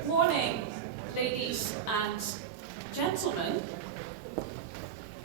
Good morning, ladies and gentlemen.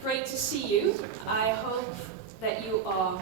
Great to see you. I hope that you are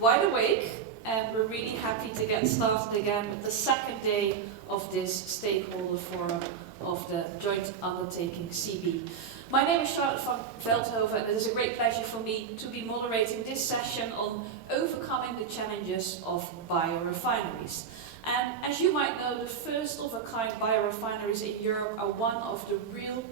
wide awake, and we're really happy to get started again with the second day of this stakeholder forum of the joint undertaking CB. My name is Charlotte van Velthoven, and it is a great pleasure for me to be moderating this session on overcoming the challenges of biorefineries. And as you might know, the first of a kind biorefineries in Europe are one of the real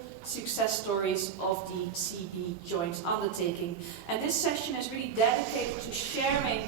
success stories of the CB joint undertaking. And this session is really dedicated to sharing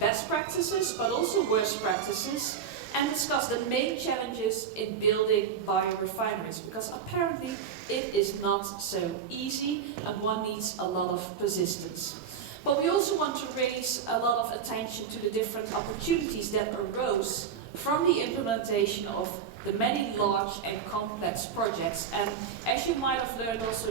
best practices, but also worst practices, and discuss the main challenges in building biorefineries, because apparently it is not so easy and one needs a lot of persistence. But we also want to raise a lot of attention to the different opportunities that arose from the implementation of the many large and complex projects. And as you might have learned also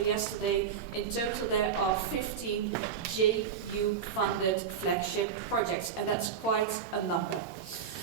yesterday, in total there are 15 JU-funded flagship projects, and that's quite a number.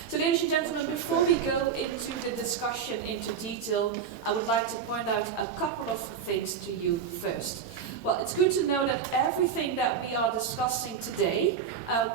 So ladies and gentlemen, before we go into the discussion into detail, I would like to point out a couple of things to you first. Well, it's good to know that everything that we are discussing today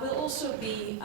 will also be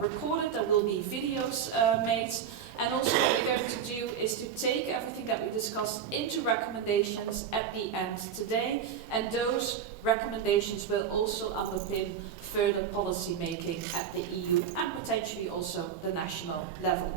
recorded. There will be videos made. And also what we're going to do is to take everything that we discussed into recommendations at the end today. And those recommendations will also underpin further policy making at the EU and potentially also the national level.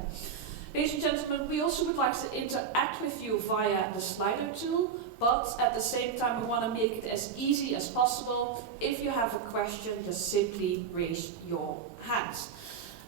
Ladies and gentlemen, we also would like to interact with you via the Slido tool, but at the same time we want to make it as easy as possible. If you have a question, just simply raise your hands.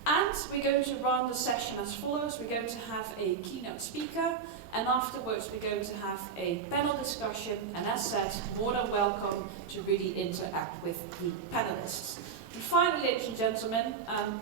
And we're going to run the session as follows. We're going to have a keynote speaker, and afterwards we're going to have a panel discussion, and as said, more than welcome to really interact with the panelists. And finally, ladies and gentlemen,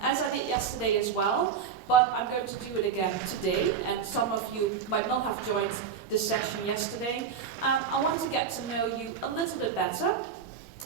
as I did yesterday as well, but I'm going to do it again today, and some of you might not have joined the session yesterday. I want to get to know you a little bit better,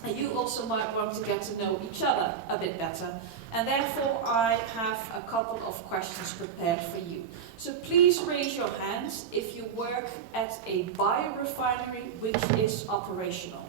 and you also might want to get to know each other a bit better. And therefore, I have a couple of questions prepared for you. So please raise your hands if you work at a biorefinery which is operational.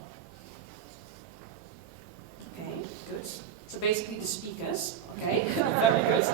Okay, good. So basically the speakers. Okay, very good.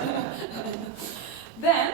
Then,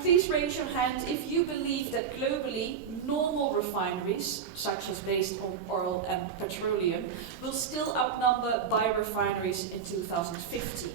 please raise your hand if you believe that globally normal refineries, such as based on oil and petroleum, will still outnumber biorefineries in 2050.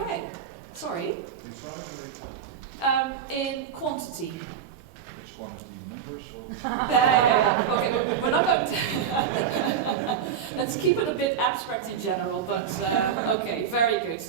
Okay, sorry. In quantity. Which quantity? Numbers or? Yeah. Okay, we're not going to. Let's keep it a bit abstract in general, but okay, very good.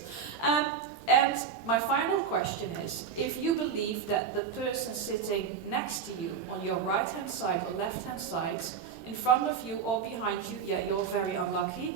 And my final question is, if you believe that the person sitting next to you on your right-hand side or left-hand side, in front of you or behind you, yeah, you're very unlucky.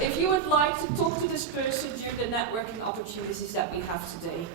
If you would like to talk to this person during the networking opportunities that we have today.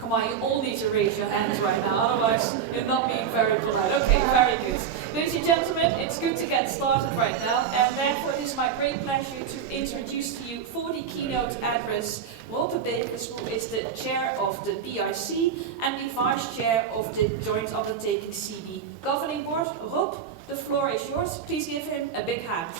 Come on, you all need to raise your hands right now, otherwise you're not being very polite. Okay, very good. Ladies and gentlemen, it's good to get started right now, and therefore it is my great pleasure to introduce to you for the keynote address Beekers, who is the chair of the BIC and the vice chair of the joint undertaking CB governing board. Rob, the floor is yours. Please give him a big hand.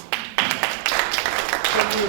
Thank you.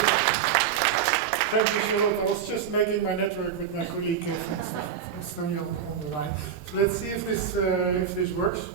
Thank you, Charlotte. I was just making my network with my colleague Estonia on the line. So let's see if this works.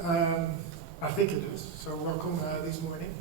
I think it is. So welcome this morning.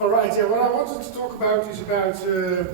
All right. Yeah. What I wanted to talk about is about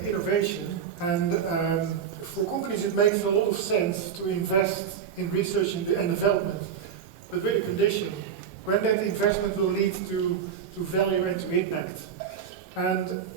innovation, and for companies it makes a lot of sense to invest in research and development, but with a condition: when that investment will lead to value and to impact. And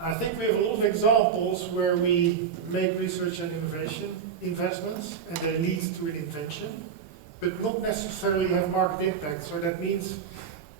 I think we have a lot of examples where we make research and innovation investments and they lead to an invention, but not necessarily have market impact. So that means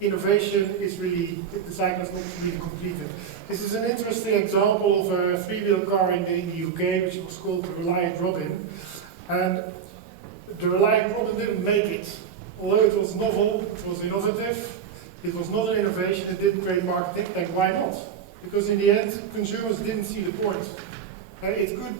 innovation is really, the cycle is not really completed. This is an interesting example of a three-wheel car in the UK, which was called the Reliant Robin. And the Reliant Robin didn't make it. Although it was novel, it was innovative, it was not an innovation, it didn't create market impact. Why not? Because in the end, consumers didn't see the point. It could,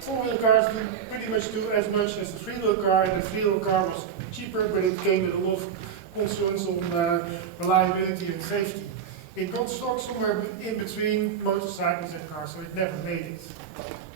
four-wheel cars could pretty much do as much as a three-wheel car, and the three-wheel car was cheaper, but it came with a lot of concerns on reliability and safety. It got stock somewhere in between motorcycles and cars, so it never made it.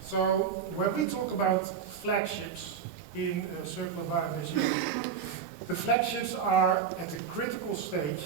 So when we talk about flagships in circular biomass, the flagships are at a critical stage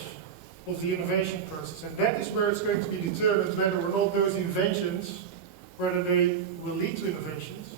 of the innovation process, and that is where it's going to be determined whether or not those inventions, whether they will lead to innovations,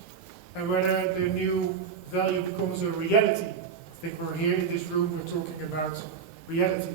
and whether the new value becomes a reality. I think we're here in this room, we're talking about reality.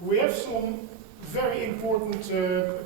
We have some very important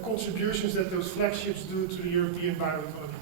contributions that those flagships do to the European bioeconomy.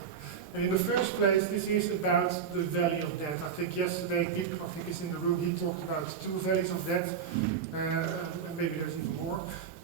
And in the first place, this is about the value of debt. I think yesterday, Diep, I think is in the room, he talked about 2 values of debt, and maybe there's even more.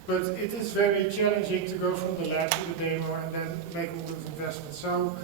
But it is very challenging to go from the lab to the demo and then make all those investments. So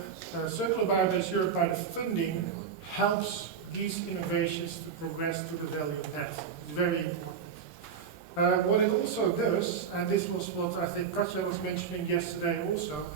Circular Biomass Europe, by the funding, helps these innovations to progress to the value of debt. It's very important. What it also does, and this was what I think Katja was mentioning yesterday also,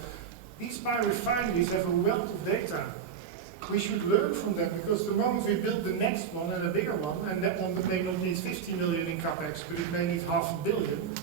these biorefineries have a wealth of data. We should learn from them, because the moment we build the next one and a bigger one, and that one may not need 50 million in capex, but it may need $500 million,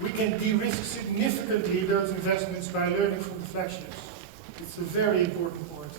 we can de-risk significantly those investments by learning from the flagships. It's a very important point.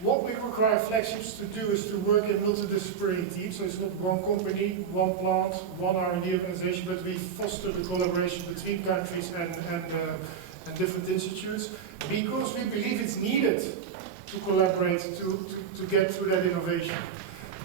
What we require flagships to do is to work in multidisciplinary teams, so it's not one company, one plant, one R&D organization, but we foster the collaboration between countries and different institutes, because we believe it's needed to collaborate to get through that innovation.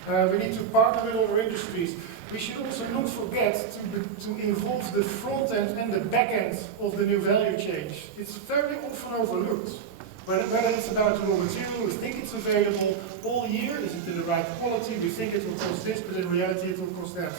We need to partner with other industries. We should also not forget to involve the front end and the back end of the new value chain. It's very often overlooked. Whether it's about the raw material, we think it's available all year, is it in the right quality, we think it will cost this, but in reality it will cost that.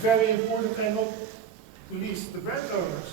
Very important, and not least the brand owners.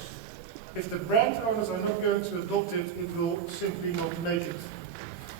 If the brand owners are not going to adopt it, it will simply not make it.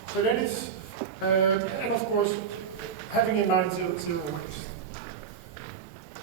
So that is, and of course, having in mind zero waste.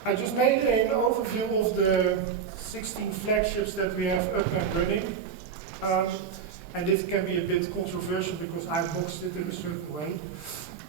I just made an overview of the 16 flagships that we have up and running. And this can be a bit controversial because I boxed it in a certain way.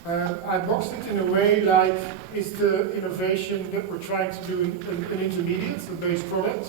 I boxed it in a way like, is the innovation that we're trying to do an intermediate, a base product?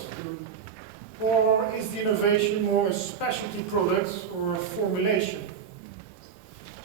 Or is the innovation more a specialty product or a formulation?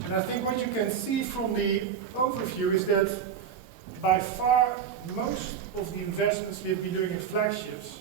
And I think what you can see from the overview is that by far most of the investments we've been doing in flagships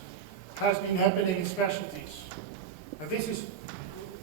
has been happening in specialties. And this is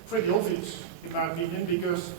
pretty obvious, in my opinion, because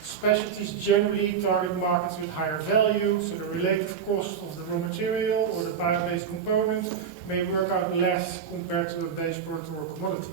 specialties generally target markets with higher value, so the relative cost of the raw material or the bio-based component may work out less compared to a base product or a commodity.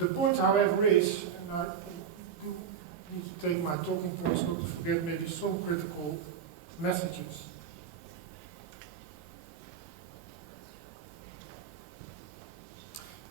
The point, however, is, and I do need to take my talking points not to forget maybe some critical messages.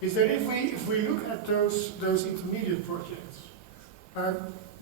Is that if we look at those intermediate projects,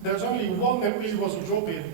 there's only one that really was a drop-in,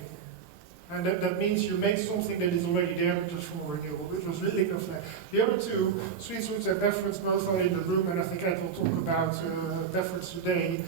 and that means you make something that is already there, but just from a renewable, which was really good. The other two, Sweet Roots and Beverage, both are in the room, and I think Ed will talk about Beverage today.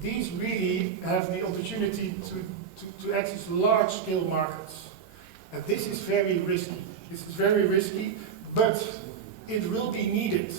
These really have the opportunity to access large-scale markets. And this is very risky. This is very risky, but it will be needed.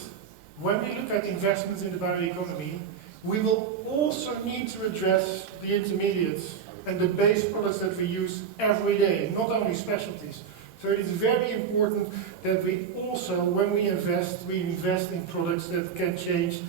When we look at investments in the bioeconomy, we will also need to address the intermediates and the base products that we use every day, not only specialties. So it is very important that we also, when we invest in products that can change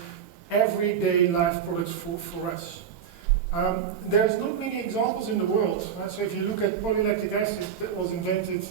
everyday life products for us. There's not many examples in the world. So if you look at polylactic acid that was invented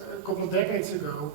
a couple of decades ago,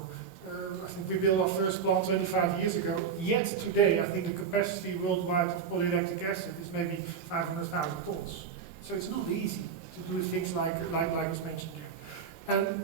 I think we built our first plant 25 years ago. Yet today, I think the capacity worldwide of polylactic acid is maybe 500,000 tons. So it's not easy to do things like was mentioned here. And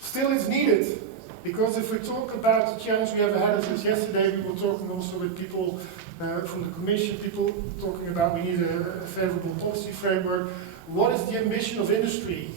still it's needed, because if we talk about the challenge we have ahead of us, yesterday we were talking also with people from the Commission, people talking about we need a favorable policy framework. What is the ambition of industry?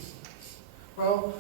Well,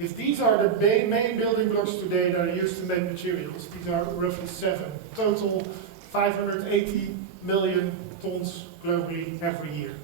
If these are the main building blocks today that are used to make materials, these are roughly 7. Total 580 million tons globally every year.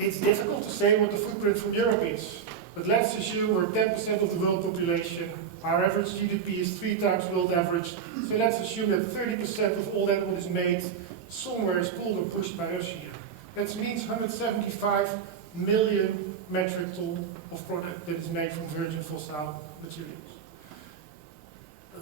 It's difficult to say what the footprint from Europe is, but let's assume we're 10% of the world population. Our average GDP is 3 times world average, so let's assume that 30% of all that what is made somewhere is pulled or pushed by us here. That means 175 million metric ton of product that is made from virgin fossil materials.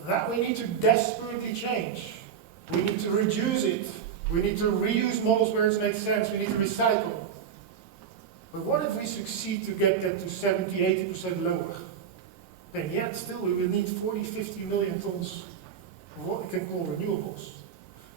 That we need to desperately change. We need to reduce it. We need to reuse models where it makes sense. We need to recycle. But what if we succeed to get that to 70–80% lower? Then yet still we will need 40–50 million tons of what we can call renewables.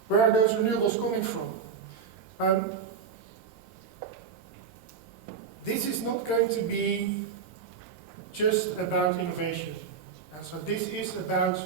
Where are those renewables coming from? This is not going to be just about innovation. So this is about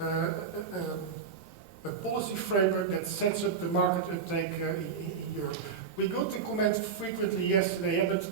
a policy framework that sets up the market uptake in Europe. We got the comment frequently yesterday, but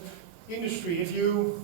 industry, if you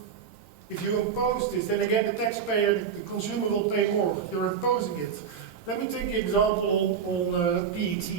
impose this, then again the taxpayer, the consumer will pay more. You're imposing it. Let me take the example on PET,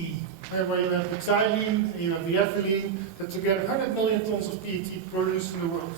where you have the xylene and you have the ethylene, that together 100 million tons of PET produced in the world.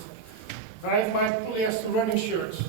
If I have my polyester running shirt, it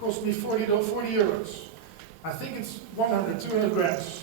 cost me 40 euros. I think it's 100–200 grams.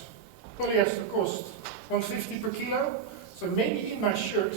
Polyester cost 150 per kilo. So maybe in my shirt,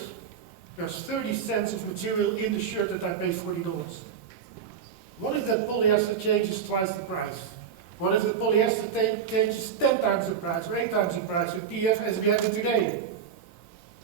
there's 30 cents of material in the shirt that I pay $40. What if that polyester changes twice the price? What if the polyester changes 10 times the price or 8 times the price with PF as we have it today?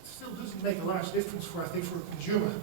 It still doesn't make a large difference for a consumer.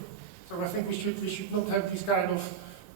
So I think we should not have these kind of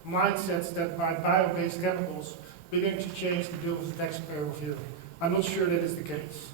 mindsets that by bio-based chemicals we're going to change the bill of the taxpayer of Europe. I'm not sure that is the case.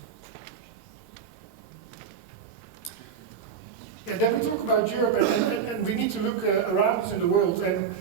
Yeah, then we talk about Europe, and we need to look around us in the world. And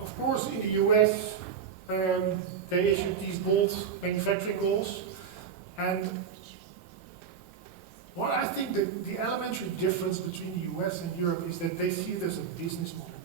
of course, in the US, they issued these bold manufacturing goals. And what I think the elementary difference between the US and Europe is that they see it as a business model.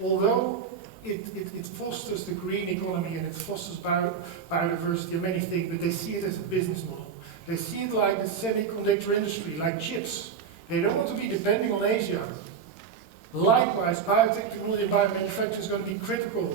Although it fosters the green economy and it fosters biodiversity and many things, but they see it as a business model. They see it like the semiconductor industry, like chips. They don't want to be depending on Asia. Likewise, biotechnology and biomanufacturing is going to be critical.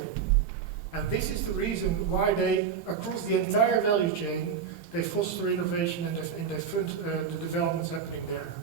And this is the reason why they, across the entire value chain, they foster innovation and they fund the developments happening there.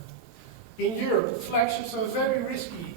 In Europe, flagships are very risky.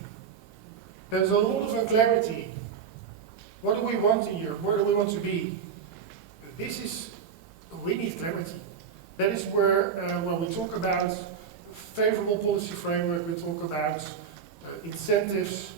There's a lot of unclarity. What do we want in Europe? Where do we want to be? We need clarity. That is where we talk about favorable policy framework, we talk about incentives.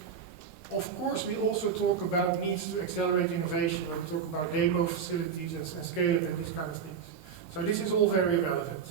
Of course, we also talk about needs to accelerate innovation, when we talk about demo facilities and scale it and these kind of things. So this is all very relevant.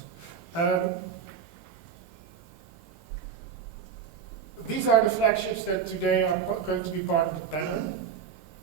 These are the flagships that today are going to be part of the panel.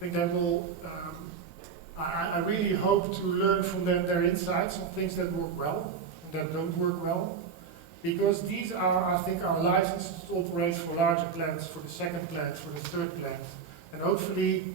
I think that will, I really hope to learn from them their insights on things that work well and that don't work well. Because these are, I think, our licenses to operate for larger plants, for the second plant, for the third plant. And hopefully,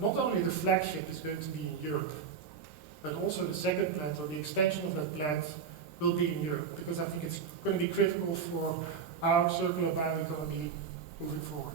not only the flagship is going to be in Europe, but also the second plant or the extension of that plant will be in Europe. Because I think it's going to be critical for our circular bioeconomy moving forward.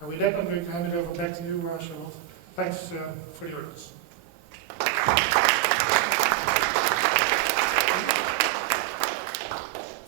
And with that, I'm going to hand it over back to you, Charlotte. Thanks for the audience.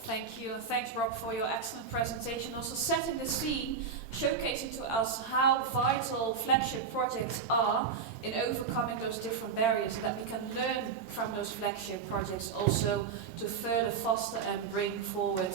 Thank you, and thanks Rob for your excellent presentation, also setting the scene, showcasing to us how vital flagship projects are in overcoming those different barriers, and that we can learn from those flagship projects also to further foster and bring forward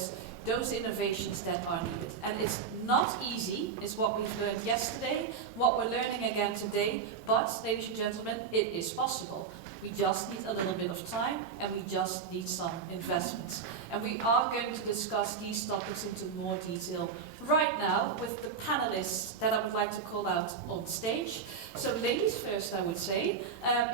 those innovations that are needed. And it's not easy, is what we've learned yesterday, what we're learning again today, but ladies and gentlemen, it is possible. We just need a little bit of time and we just need some investments. And we are going to discuss these topics into more detail right now with the panelists that I would like to call out on stage. So ladies first, I would say.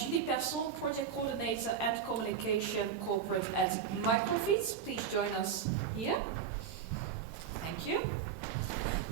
Julie Persson, Project Coordinator and Communication Corporate at Microphyt. Please join us here. Thank you.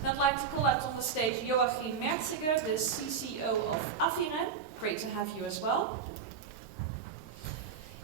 And I'd like to call out on the stage Joachim Merziger, the CCO of AFYREN. Great to have you as well.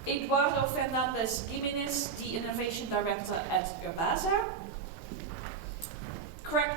Eduardo Fernández Giménez, the Innovation Director at URBASER.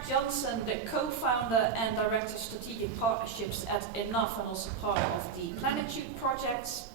Johnston, the co-founder and Director of Strategic Partnerships at Enough and also part of the Plenitude projects.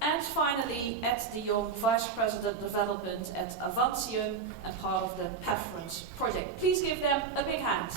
And finally, Ed de Jong, Vice President Development at Avantium and part of the AFYREN project. Please give them a big hand.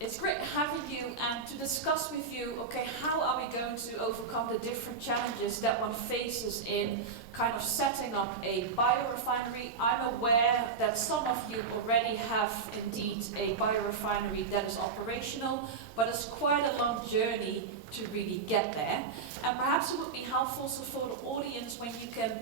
It's great having you and to discuss with you, okay, how are we going to overcome the different challenges that one faces in kind of setting up a biorefinery. I'm aware that some of you already have indeed a biorefinery that is operational, but it's quite a long journey to really get there. And perhaps it would be helpful also for the audience when you can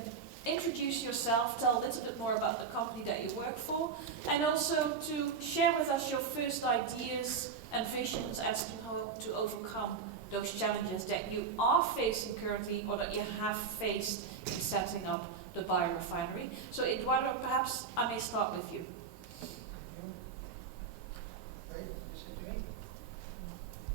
introduce yourself, tell a little bit more about the company that you work for, and also to share with us your first ideas and visions as to how to overcome those challenges that you are facing currently or that you have faced in setting up the biorefinery. So Eduardo, perhaps I may start with you.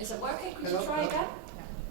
Is it working? Could you try again?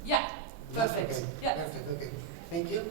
Yeah, perfect. Okay. Yeah. Perfect, okay. Thank you.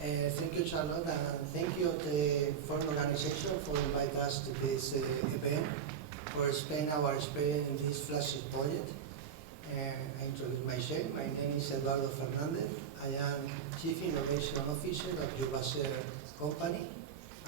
Thank you, Charlotte, and thank you to the foreign organization for inviting us to this event, for explaining our experience in this flagship project. I introduce myself. My name is Eduardo Fernández. I am Chief Innovation Officer of URBASER company.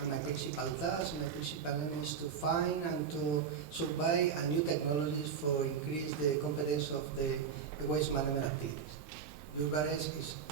And my principal task, my principal aim is to find and to survey a new technologies for increase the competence of the waste management activities.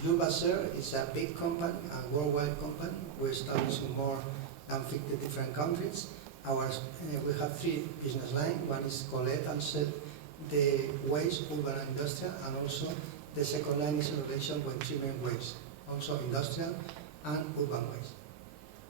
URBASER is a big company, a worldwide company. We're established in more than 50 different countries. We have 3 business lines. One is collect and sell the waste, urban and industrial, and also the second line is in relation with treatment waste, also industrial and urban waste.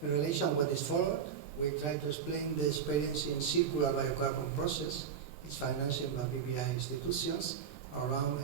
In relation with this forward, we try to explain the experience in circular biocarbon process. It's financed by BBI institutions, around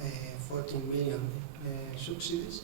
14 million subsidies,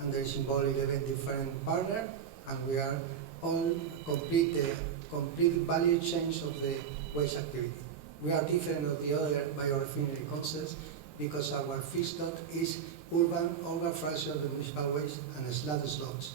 and there is involved 11 different partners, and we are all complete the complete value chains of the waste activity. We are different of the other biorefinery concepts because our feedstock is urban fraction of the municipal waste and sludge.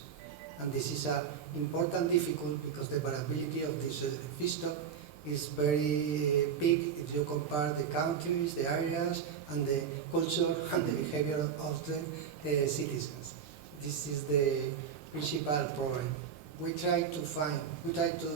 And this is an important difficulty because the variability of this feedstock is very big if you compare the countries, the areas, and the culture and the behavior of the citizens. This is the principal problem. We try to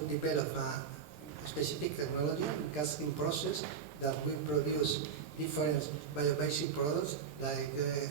develop a specific technology, casting process, that will produce different biobasic products like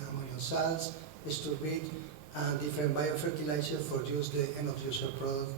ammonium salts, sturbate, and different biofertilizers for use the end-of-user product,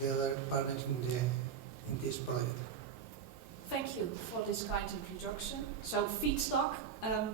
the other partners in this project. Thank you for this kind introduction. So feedstock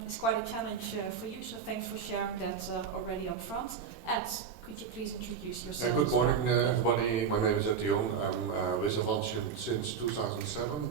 is quite a challenge for you, so thanks for sharing that already up front. Ed, could you please introduce yourself? Good morning, everybody. My name is Ed de Jong. I'm with Avantium since 2007.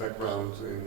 Background in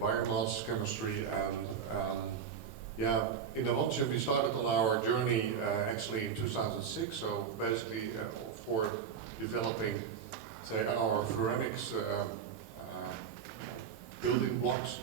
biomass chemistry, and in Avantium we started on our journey actually in 2006. So basically, for developing, say, our forensics building blocks,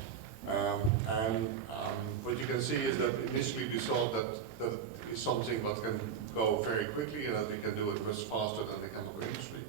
what you can see is that initially we saw that is something that can go very quickly and that we can do it much faster than the chemical industry.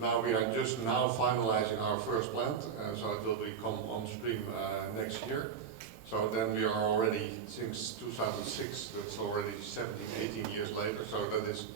Now we are just now finalizing our first plant, so it will come on stream next year. So then we are already, since 2006, that's already 17, 18 years later, so that is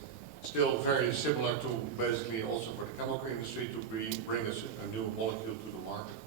still very similar to basically also for the chemical industry to bring us a new molecule to the market.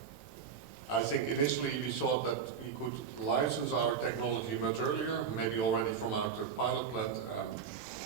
I think initially we thought that we could license our technology much earlier, maybe already from our pilot plant.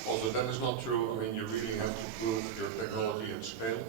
Also, that is not true. I mean, you really have to prove your technology at scale.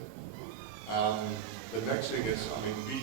The next thing is, I mean, we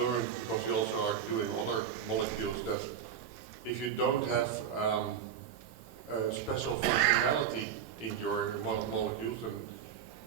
learned, because we also are doing other molecules, that if you don't have a special functionality in your molecules, and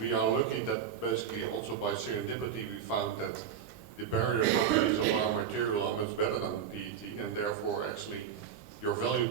we are lucky that basically also by serendipity we found that the barrier properties of our material are much better than PET, and therefore actually your value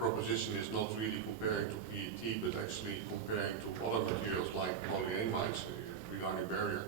proposition is not really comparing to PET, but actually comparing to other materials like polyamides regarding barrier.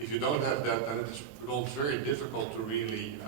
If you don't have that, then it becomes very difficult to really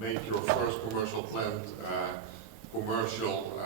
make your first commercial plant commercial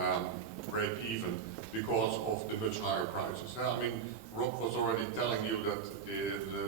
break even because of the much higher prices. I mean, Rob was already telling you that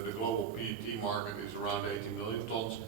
the global PET market is around 80 million tons.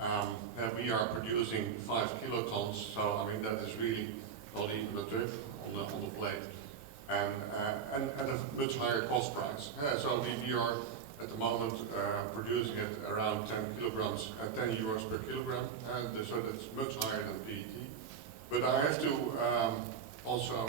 And we are producing 5 kilotons, so I mean that is really not even a drip on the plate, and at a much higher cost price. So we are at the moment producing it around 10 kilograms, 10 euros per kilogram, and so that's much higher than PET. But I have to also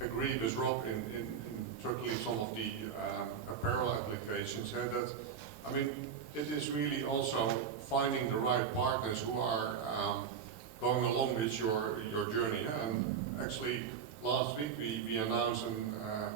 agree with Rob in certainly some of the apparel applications. That I mean it is really also finding the right partners who are going along with your journey. And actually, last week we announced a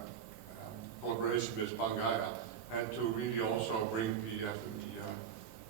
collaboration with Pangaya and to really also bring PEF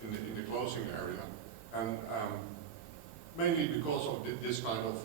in the clothing area. And mainly because of this kind of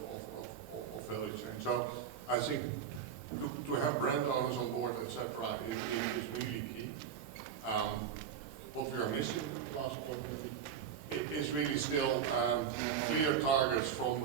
value chain. So I think to have brand owners on board, etc., is really key. What we are missing, last point, is really still clear targets from,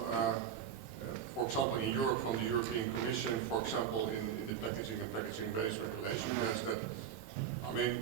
for example, in Europe, from the European Commission, for example, in the packaging and packaging-based regulation. That's that. I mean,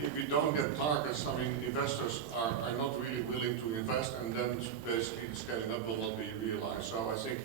if we don't get targets, I mean, investors are not really willing to invest, and then basically the scaling up will not be realized. So I think,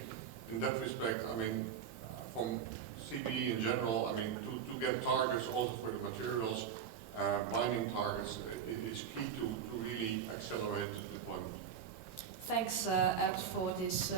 in that respect, I mean, from CBE in general, I mean, to get targets also for the materials, binding targets is key to really accelerate the deployment. Thanks, Ed, for this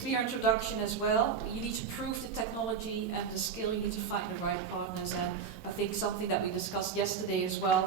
clear introduction as well. You need to prove the technology and the skill. You need to find the right partners, and I think something that we discussed yesterday as well.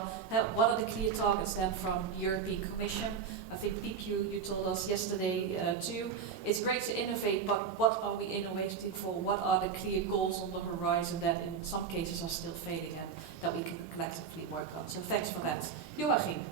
What are the clear targets then from the European Commission? I think Piep, you told us yesterday too. It's great to innovate, but what are we innovating for? What are the clear goals on the horizon that in some cases are still fading and that we can collectively work on? So thanks for that. Joachim.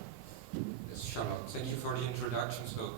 Yes, Charlotte, thank you for the introduction. So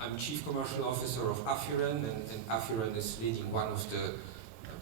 I'm Chief Commercial Officer of AFYREN, and AFYREN is leading one of the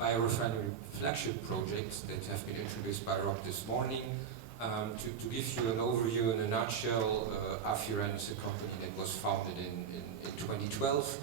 biorefinery flagship projects that have been introduced by Rob this morning. To give you an overview in a nutshell, AFYREN is a company that was founded in 2012.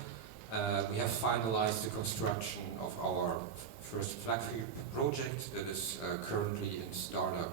We have finalized the construction of our first flagship project that is currently in startup.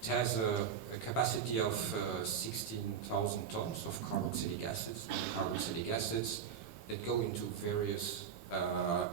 It has a capacity of 16,000 tons of carboxylic acids that go into various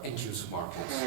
end-use markets.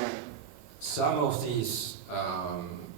Some of these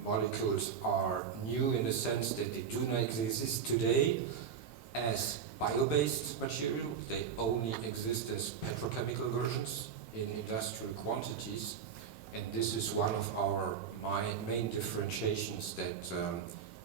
molecules are new in the sense that they do not exist today as bio-based material. They only exist as petrochemical versions in industrial quantities, and this is one of our main differentiations that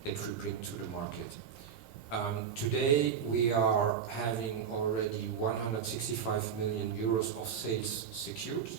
we bring to the market. Today we are having already 165 million euros of sales secured,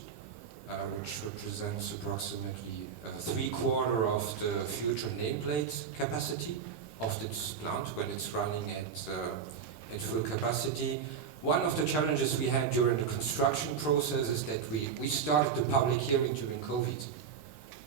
which represents approximately 3/4 of the future nameplate capacity of this plant when it's running at full capacity. One of the challenges we had during the construction process is that we started the public hearing during COVID,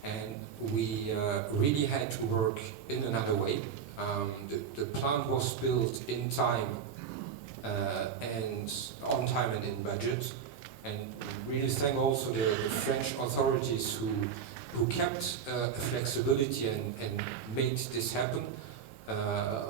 and we really had to work in another way. The plant was built in time and on time and in budget, and really thank also the French authorities who kept flexibility and made this happen.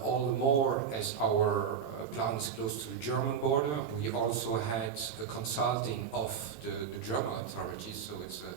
All the more as our plant is close to the German border. We also had a consulting of the German authorities, so it's a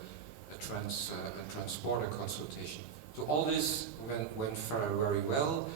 transporter consultation. So all this went very well.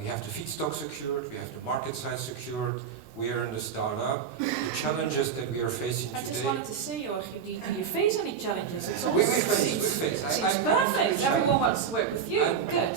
We have the feedstock secured, we have the market size secured, we are in the startup. The challenges that we are facing today... I just wanted to say, Joachim, do you face any challenges? It's all we face. Seems perfect. Everyone wants to work with you. Good.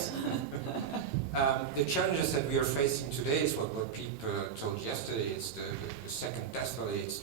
The challenges that we are facing today is what Piep told yesterday. It's the second test valley. It's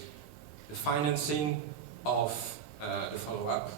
the financing of the follow-up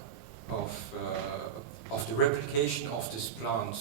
of the replication of this plant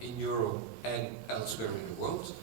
in Europe and elsewhere in the world.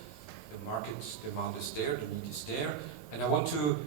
The market demand is there, the need is there. And I want to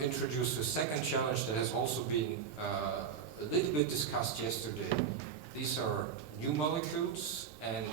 introduce a second challenge that has also been a little bit discussed yesterday. These are new molecules, and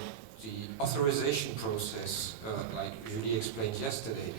the authorization process, like Julie explained yesterday,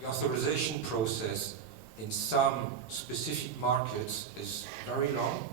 the authorization process in some specific markets is very long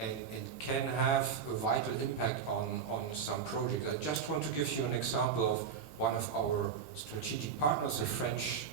and can have a vital impact on some projects. I just want to give you an example of one of our strategic partners, a French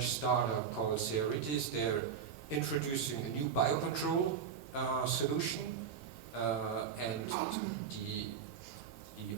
startup called CBE. They're introducing a new biocontrol solution, and the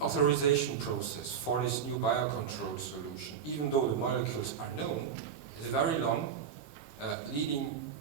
authorization process for this new biocontrol solution, even though the molecules are known, is very long, leading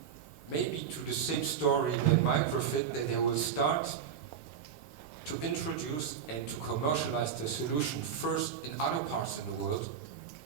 maybe to the same story than Microphyt, that they will start to introduce and to commercialize the solution first in other parts of the world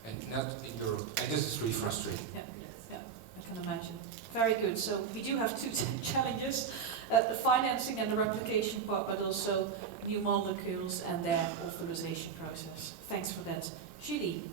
and not in Europe. And this is really frustrating. Yeah, I can imagine. Very good. So we do have two challenges, the financing and the replication part, but also new molecules and their authorization process. Thanks for that. Julie.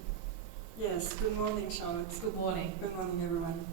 Yes, good morning, Charlotte. Good morning. Good morning, everyone.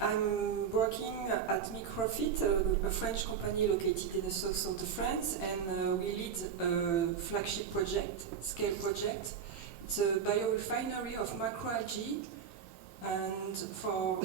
I'm working at Microphyt, a French company located in the south of France, and we lead a flagship project, scale project. It's a biorefinery of microalgae, and for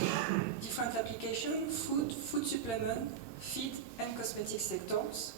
different applications, food supplement, feed and cosmetic sectors.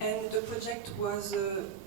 And the project was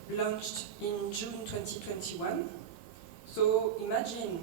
launched in June 2021. So imagine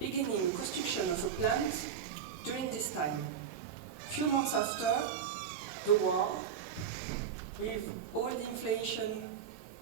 beginning construction of a plant during this time. Few months after the war, with all the inflation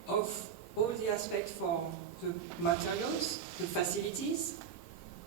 of all the aspects for the materials, the facilities.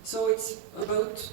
So it's about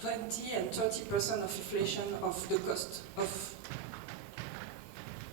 20 and 30% of inflation of the cost of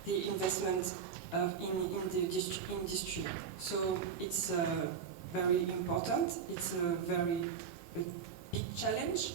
the investment in the industry. So it's very important. It's a very big challenge.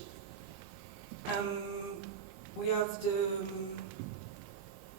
We have the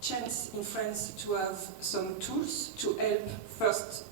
chance in France to have some tools to help first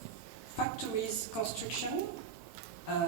factories construction.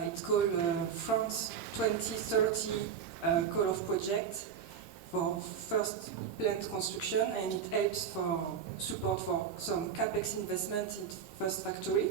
It's called France 2030 Call of Project for first plant construction, and it helps for support for some capex investment in first factory.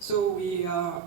So we are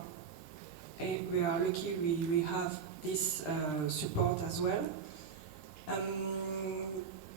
lucky we have this support as well.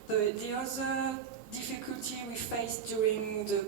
The other difficulty we faced during the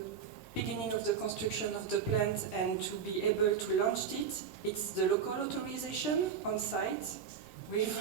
beginning of the construction of the plant and to be able to launch it, it's the local authorization on site with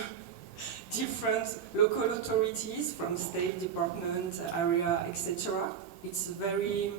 different local authorities from state, department, area, etc. It's very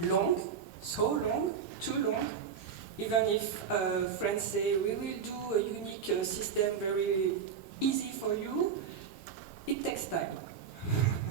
long, so long, too long. Even if friends say we will do a unique system very easy for you, it takes time.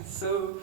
So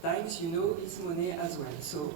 times, you know, is money as well. So,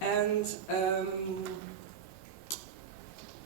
and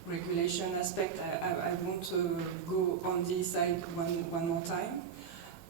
regulation aspect, I won't go on this side one more time.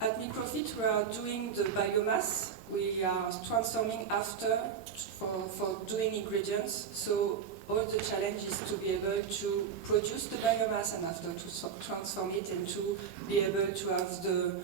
At Microphyt, we are doing the biomass. We are transforming after for doing ingredients. So all the challenge is to be able to produce the biomass and after to transform it and to be able to have the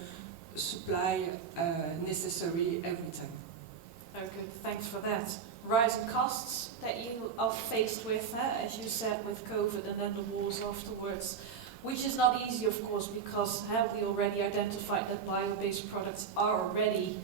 supply necessary every time. Very good, thanks for that. Rising costs that you are faced with, as you said, with COVID and then the wars afterwards, which is not easy, of course, because we already identified that bio-based products are already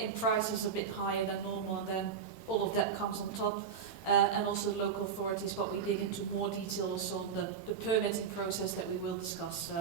in prices a bit higher than normal, and then all of that comes on top. And also local authorities, but we dig into more detail also on the permitting process that we will discuss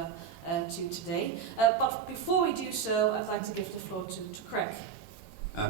today. But before we do so, I'd like to give the floor to Craig.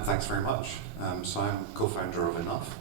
Thanks very much. So I'm co-founder of Enough.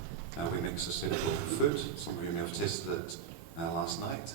We make sustainable food. Some of you may have tasted it last night.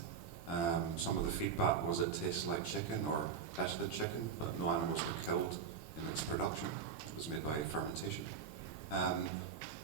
Some of the feedback was it tastes like chicken or better than chicken, but no animals were killed in its production. It was made by fermentation.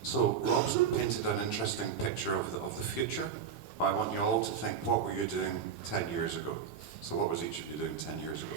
So Rob's painted an interesting picture of the future, but I want you all to think, what were you doing 10 years ago? So what was each of you doing 10 years ago?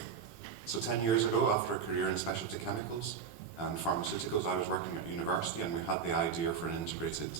So 10 years ago, after a career in specialty chemicals and pharmaceuticals, I was working at university and we had the idea for an integrated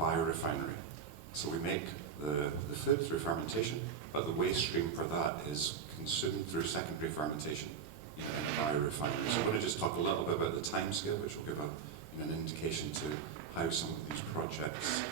biorefinery. So we make the food through fermentation, but the waste stream for that is consumed through secondary fermentation in a biorefinery. So I'm going to just talk a little bit about the timescale, which will give an indication to how some of these projects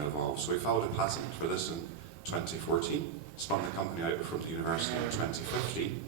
evolve. So we filed a patent for this in 2014, spun the company out from the university in 2015,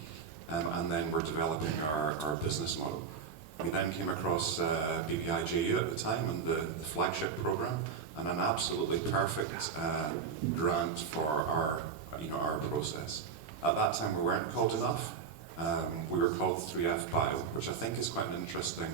and then we're developing our business model. We then came across CBE JU at the time and the flagship program, and an absolutely perfect grant for our process. At that time we weren't called enough. We were called 3F Bio, which I think is quite an interesting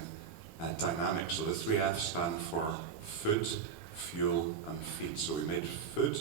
dynamic. So the 3F stand for food, fuel and feed. So we made food,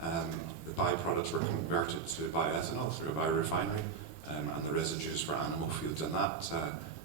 the byproducts were converted to bioethanol through a biorefinery, and the residues for animal feed. And that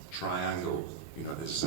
triangle is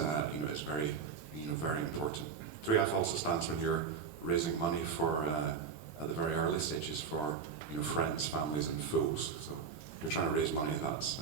very very important. 3F also stands when you're raising money for at the very early stages for friends, families and fools. So if you're trying to raise money, that's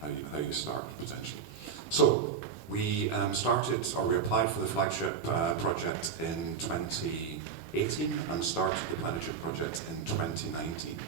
how you start potentially. So we applied for the flagship project in 2018 and started the Flagship project in 2019.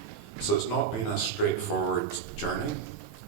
So it's not been a straightforward journey.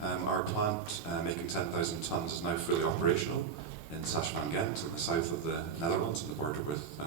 Our plant making 10,000 tonnes is now fully operational in Velthoven-Geerdink in the south of the Netherlands, on the border with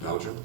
Belgium.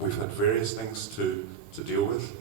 We've had various things to deal with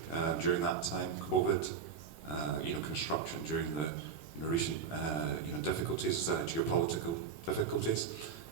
during that time. COVID, construction during the recent difficulties, geopolitical difficulties.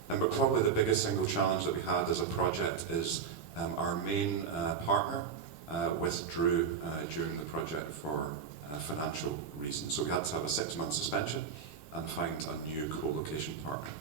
But probably the biggest single challenge that we had as a project is our main partner withdrew during the project for financial reasons. So we had to have a 6-month suspension and find a new co-location partner.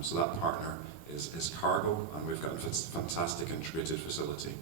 So that partner is Cargo, and we've got a fantastic integrated facility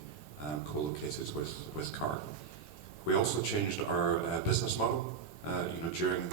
co-located with Cargo. We also changed our business model during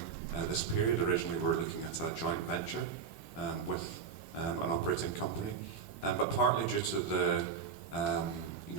this period. Originally we were looking at a joint venture with an operating company, but partly due to the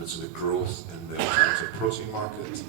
to the growth in the alternative protein market,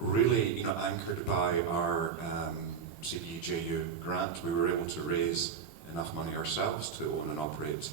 really anchored by our CBE JU grant, we were able to raise enough money ourselves to own and operate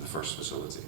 the first facility.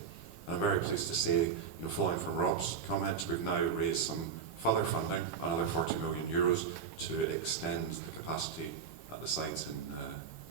And I'm very pleased to say, following from Rob's comments, we've now raised some further funding, another 40 million euros, to extend the capacity at the site in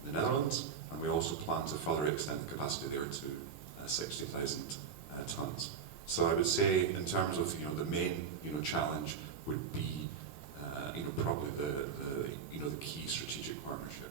the Netherlands, and we also plan to further extend the capacity there to 60,000 tonnes. So I would say, in terms of the main challenge would be probably the key strategic partnership.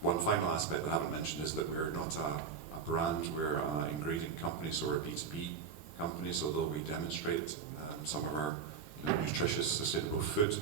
One final aspect that I haven't mentioned is that we're not a brand, we're an ingredient company, so we're a B2B company. So although we demonstrate some of our nutritious, sustainable food,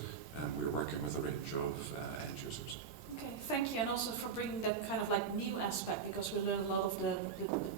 we're working with a range of end users. Okay, thank you, and also for bringing that kind of new aspect, because we learned a lot of the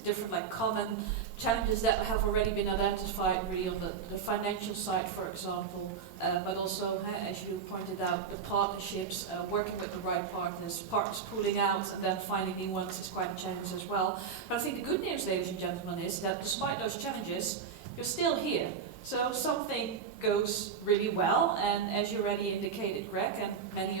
different common challenges that have already been identified, really on the financial side, for example, but also, as you pointed out, the partnerships, working with the right partners pulling out and then finding new ones is quite a challenge as well. But I think the good news, ladies and gentlemen, is that despite those challenges, you're still here. So something goes really well, and as you already indicated, Greg, and many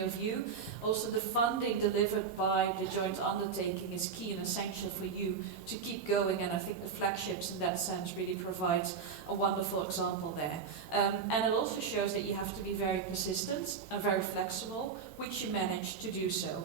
of you, also the funding delivered by the joint undertaking is key and essential for you to keep going, and I think the flagships in that sense really provides a wonderful example there. And it also shows that you have to be very persistent and very flexible, which you managed to do so.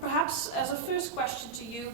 Perhaps as a first question to you,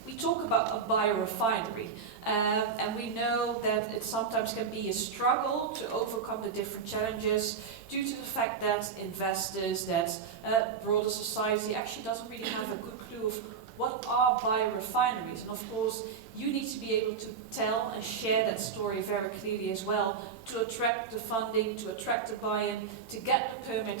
we talk about a biorefinery, and we know that it sometimes can be a struggle to overcome the different challenges due to the fact that investors, that broader society actually doesn't really have a good clue of what are biorefineries. And of course, you need to be able to tell and share that story very clearly as well, to attract the funding, to attract the buy-in, to get the permit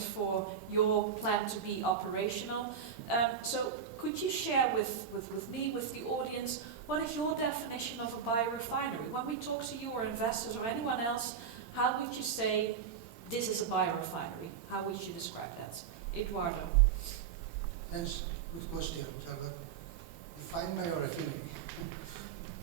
for your plant to be operational. So could you share with me, with the audience, what is your definition of a biorefinery? When we talk to you or investors or anyone else, how would you say this is a biorefinery? How would you describe that? Eduardo. Yes, good question, Charlotte. Define biorefinery.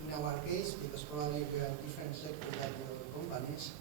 In our case, because probably we are different sectors than the other companies,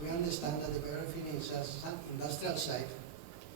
we understand that the biorefinery is an industrial site,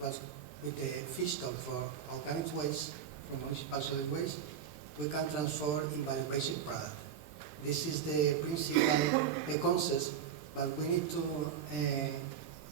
but with the feedstock for organic waste, from municipal solid waste, we can transform in bio-basic product. This is the principal concept, but we need to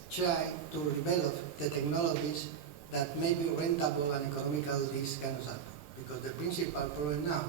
try to develop the technologies that may be rentable and economical this kind of stuff. Because the principal problem now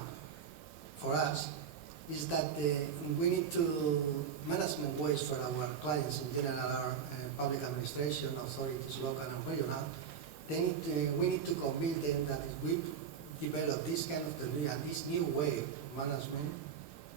for us is that we need to management waste for our clients in general, our public administration, authorities, local and regional. We need to convince them that if we develop this kind of this new way of management,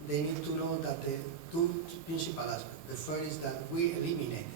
they need to know that the two principal aspects. The first is that we eliminate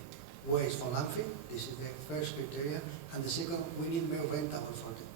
waste from landfill. This is the first criteria. And the second, we need more rentable for them.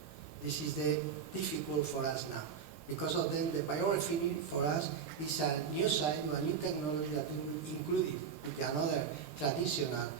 This is the difficult for us now. Because of them, the biorefinery for us is a new site, a new technology that we included with another traditional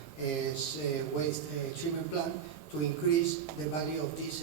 waste treatment plant to increase the value of this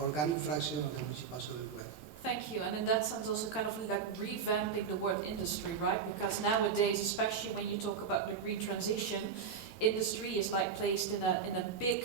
organic fraction of the municipal solid waste. Thank you, and in that sense also kind of like revamping the word industry, right? Because nowadays, especially when you talk about the green transition, industry is like placed in a big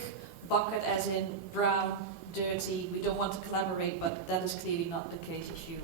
bucket as in brown, dirty, we don't want to collaborate, but that is clearly not the case, as you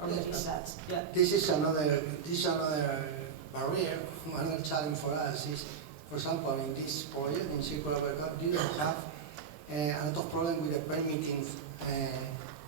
already said. Yeah. This is another barrier, another challenge for us is, for example, in this project, in circular economy, we have a lot of problem with the permitting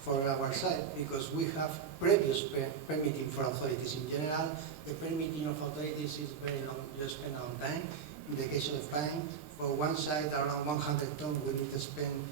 for our site, because we have previous permitting for authorities. In general, the permitting of authorities is very long, you spend a long time. In the case of Spain, for one site around 100 tons, we need to spend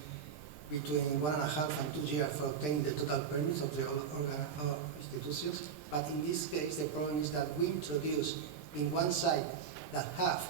between 1.5 and 2 years for obtaining the total permits of the institutions. But in this case, the problem is that we introduce in one site that have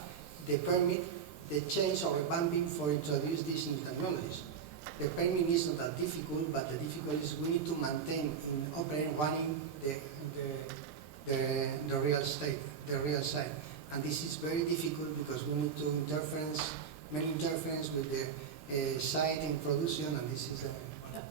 the permit, the change or revamping for introduce these new technologies. The permit is not that difficult, but the difficulty is we need to maintain in operate running the real estate, the real site. And this is very difficult because we need to many interference with the site in production, and this is a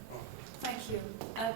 problem. Thank you. Ed?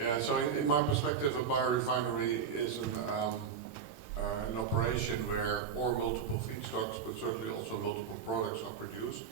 Yeah, so in my perspective, a biorefinery is an operation where multiple feedstocks, but certainly also multiple products are produced.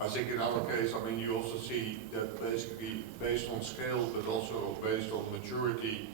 I think in our case, I mean, you also see that basically based on scale, but also based on maturity,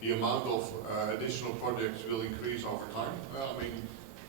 the amount of additional projects will increase over time. I mean,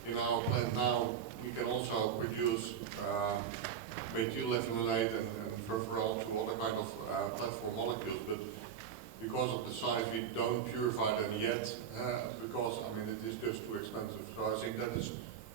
in our plant now, we can also produce methyl ethanolate and furfural to other kind of platform molecules, but because of the size, we don't purify them yet, because, I mean, it is just too expensive. So I think that is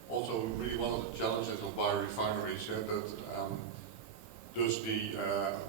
also really one of the challenges of biorefineries, that does the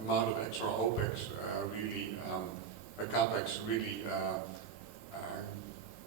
amount of extra OPEX really, CAPEX really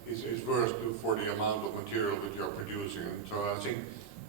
is worth for the amount of material that you're producing. And so I think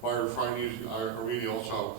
biorefineries are really also,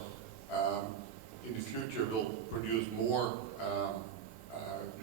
in the future, will produce more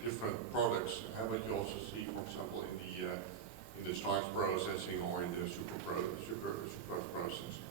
different products, but you also see, for example, in the starch processing or in the sucrose processing.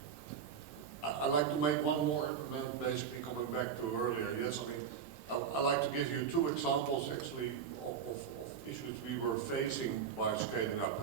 I'd like to make one more comment, basically coming back to earlier. Yes, I mean, I'd like to give you two examples actually of issues we were facing by scaling up.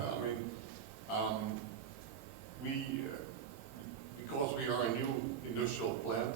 I mean, because we are a new industrial plant,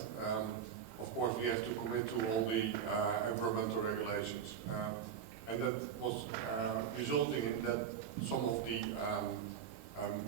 of course we have to commit to all the environmental regulations. And that was resulting in that some of the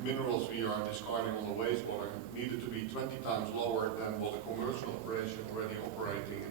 minerals we are discarding on the wastewater needed to be 20 times lower than what a commercial operation already operating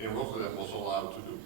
in Rotterdam was allowed to do.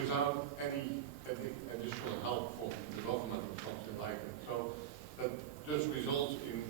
Without any additional help from the government or something like that. So that just results in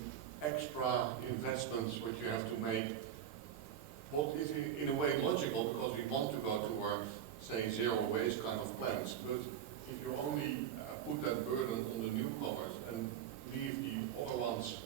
extra investments which you have to make. What is in a way logical, because we want to go towards, say, zero waste kind of plants, but if you only put that burden on the newcomers and leave the other ones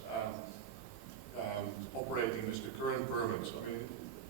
operating with the current permits, I mean,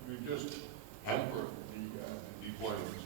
you just hamper the deployment.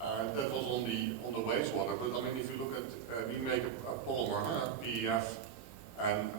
That was on the wastewater, but I mean, if you look at, we make a polymer, PEF, and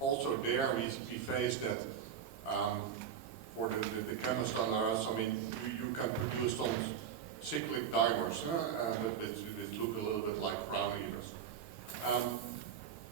also there we face that for the chemist on us, I mean, you can produce some cyclic dimers that look a little bit like crown eaters.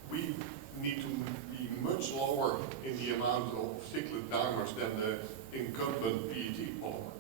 We need to be much lower in the amount of cyclic dimers than the incumbent PET polymer.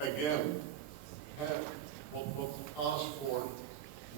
Again, what asks for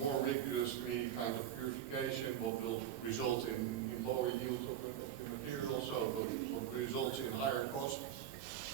more rigorously kind of purification, what will result in lower yields of the material, so what results in higher cost.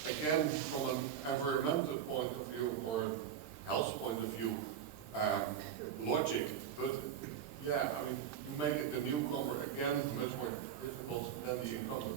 Again, from an environmental point of view or health point of view, logic, but yeah, I mean, you make it the newcomer again much more difficult than the incumbent,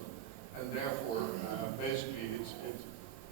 and therefore, basically,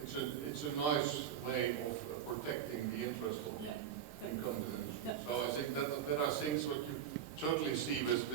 it's a nice way of protecting the interest of the incumbent industry. Yeah. So I think that there are things what you certainly see with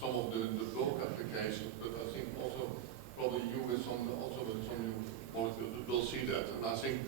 some of the bulk applications, but I think also probably you with some new molecules will see that, and I think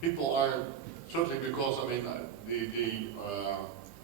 people are certainly because I mean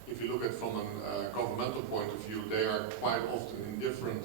if you look at from a governmental point of view, they are quite often in different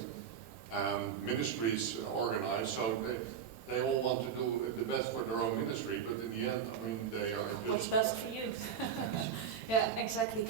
ministries organized, so they all want to do the best for their own ministry, but in the end, I mean, they are What's just... best for you? Yeah, exactly.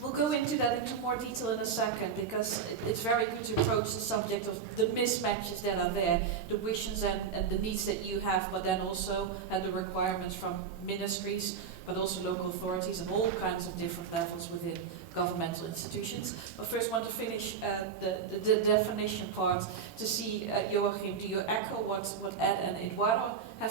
We'll go into that into more detail in a second, because it's very good to approach the subject of the mismatches that are there, the wishes and the needs that you have, but then also the requirements from ministries, but also local authorities and all kinds of different levels within governmental institutions. But first I want to finish the definition part to see, Joachim, do you echo what Ed and Eduardo have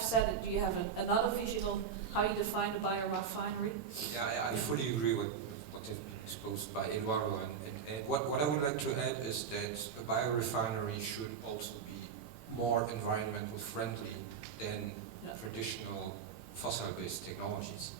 said? Do you have another vision on how you define a biorefinery? Yeah, I fully agree with what has been exposed by Eduardo, and what I would like to add is that a biorefinery should also be more environmental friendly than traditional fossil-based technologies.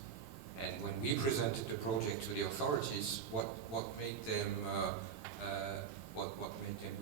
And when we presented the project to the authorities, what made them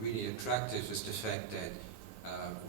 really attractive is the fact that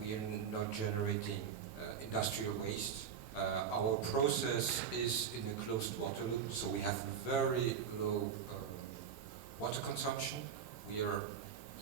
we are not generating industrial waste. Our process is in a closed water loop, so we have very low water consumption. We are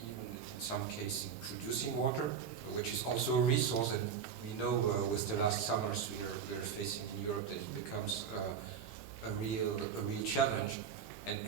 even in some cases producing water, which is also a resource, and we know with the last summers we are facing in Europe that it becomes a real challenge, and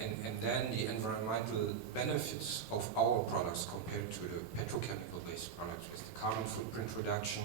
then the environmental benefits of our products compared to the petrochemical based products with the carbon footprint reduction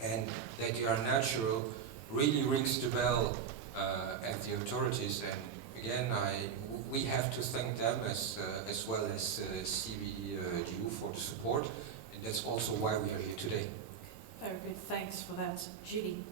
and that they are natural really rings the bell at the authorities, and again we have to thank them as well as CBE JU for the support, and that's also why we are here today. Very good, thanks for that. Julie?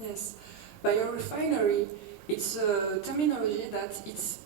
Yes, biorefinery, it's a terminology that it's,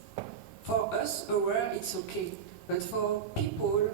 for us aware, it's okay. But for people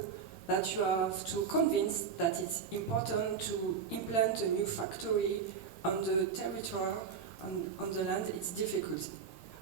that you have to convince that it's important to implant a new factory on the territory, on the land, it's difficult.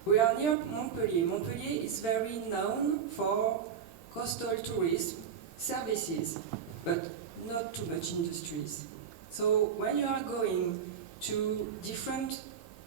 We are near Montpellier. Montpellier is very known for coastal tourism services, but not too much industries. So when you are going to different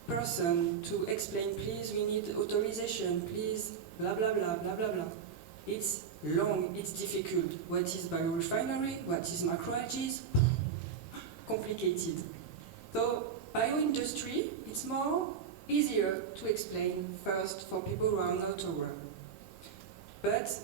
person to explain, please, we need authorization, please, blah, blah, blah, blah, blah, blah. It's long, it's difficult. What is biorefinery? What is macroalgae? Complicated. So bioindustry, it's more easier to explain first for people who are not aware. But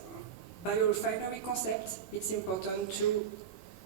biorefinery concept, it's important to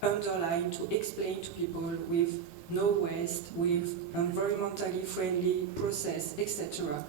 underline, to explain to people with no waste, with environmentally friendly process, etc.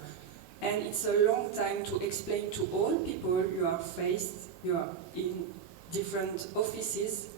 And it's a long time to explain to all people you are faced, you are in different offices,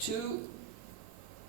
to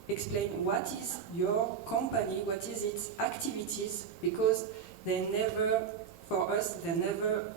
explain what is your company, what is its activities, because they never, for us, they never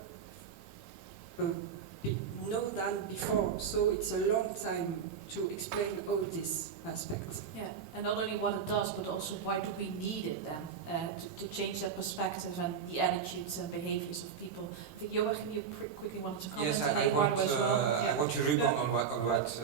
know that before. So it's a long time to explain all these aspects. Yeah, and not only what it does, but also why do we need it then, to change that perspective and the attitudes and behaviors of people. I think Joachim, you quickly wanted to comment. Yes, and I Eduardo as well. I want to rebound on what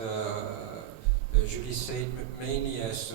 Julie said, mainly as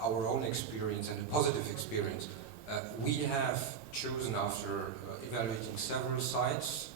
our own experience and a positive experience. We have chosen, after evaluating several sites,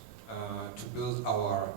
to build our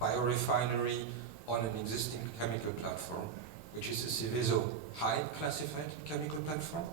biorefinery on an existing chemical platform, which is a Seveso high classified chemical platform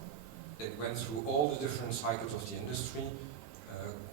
that went through all the different cycles of the industry,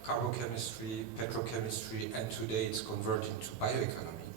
carbochemistry, petrochemistry, and today it's converting to bioeconomy.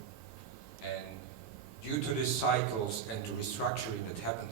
And due to these cycles and the restructuring that happened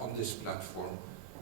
on this platform,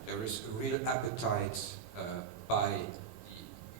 there is a real appetite by the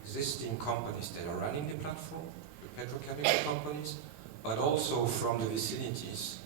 existing companies that are running the platform, the petrochemical companies, but also from the vicinities.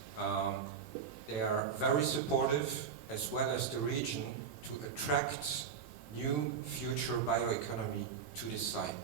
They are very supportive, as well as the region, to attract new future bioeconomy to this site.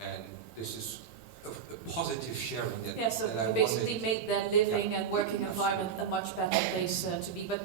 And this is a positive sharing that, Yeah, so that I you basically wanted. make their living and working environment a much better place to be. But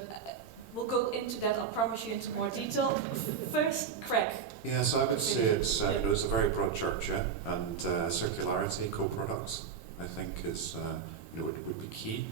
we'll go into that, I'll promise you, into more detail. First, Craig. Yeah, so I would say it's it's a very broad church, yeah, and circularity, co-products, I think is would be key.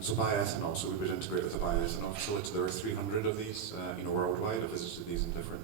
So bioethanol, so we would integrate with the bioethanol facility. There are 300 of these, worldwide. I've visited these in different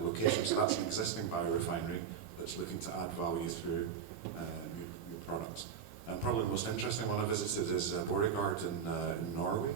locations. So that's an existing biorefinery that's looking to add value through new products. And probably the most interesting one I visited is Borregaard in Norway,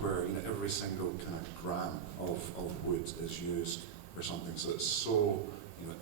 where every single kind of gram of wood is used for something. So it's so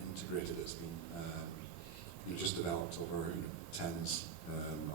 integrated. It's been just developed over tens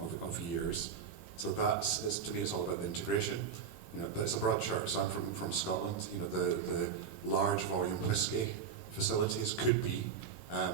of years. So to me, it's all about the integration. But it's a broad church. So I'm from Scotland. The large volume whiskey facilities could be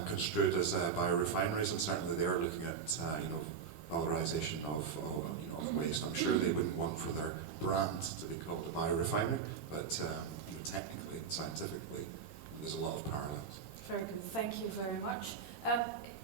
construed as biorefineries, and certainly they are looking at valorization of waste. I'm sure they wouldn't want for their brand to be called a biorefinery, but technically, scientifically, there's a lot of parallels. Very good, thank you very much.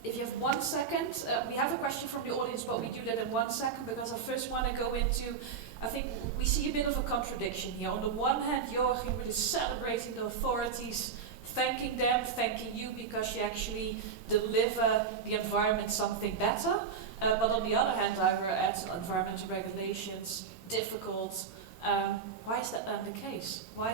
If you have 1 second, we have a question from the audience, but we do that in 1 second because I first want to go into, I think we see a bit of a contradiction here. On the one hand, Joachim really celebrating the authorities, thanking them, thanking you because you actually deliver the environment something better. But on the other hand, I read environmental regulations, difficult. Why is that the case? Why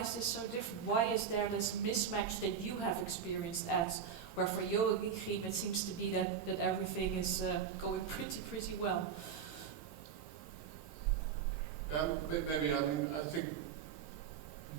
is this so different? Why is there this mismatch that you have experienced where for Joachim it seems to be that everything is going pretty well? Maybe, I think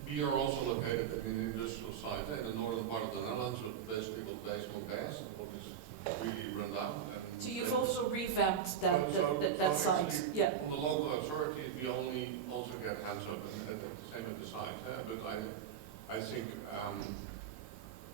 we are also located in an industrial site in the northern part of the Netherlands, with basically what based on gas and what is really run down. So you've also revamped that site? Actually, yeah. On the local authorities, we only also get hands up, and the same at the site. But I think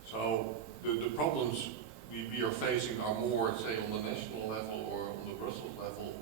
so. The problems we are facing are more, say, on the national level or on the Brussels level,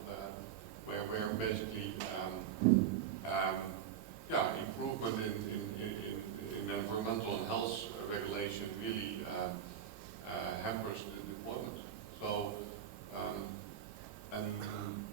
where basically improvement in environmental and health regulation really hampers the deployment. So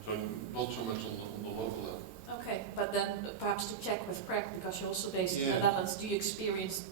so not so much on the local level. Okay, but then perhaps to check with Craig, because you're also based in the Netherlands, do you experience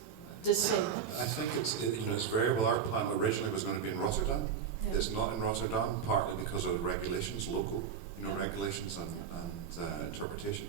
the same? I think it's variable. Our plant originally was going to be in Rotterdam. Yeah. It's not in Rotterdam, partly because of the regulations, local regulations and interpretation.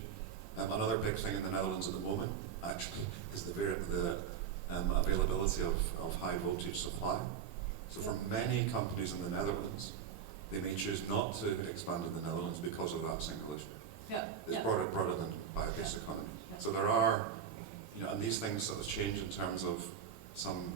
Another big thing in the Netherlands at the moment, actually, is the availability of high voltage supply. So for many companies in the Netherlands, they may choose not to expand in the Netherlands because of that single issue. Yeah. It's broader than bio-based economy. Yeah. So there are, and these things sort of change in terms of some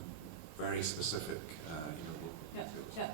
very specific, fields. Yeah.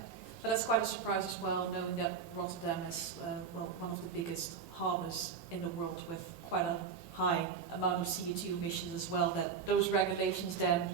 But that's quite a surprise as well, knowing that Rotterdam is one of the biggest harbors in the world with quite a high amount of CO2 emissions as well, that those regulations then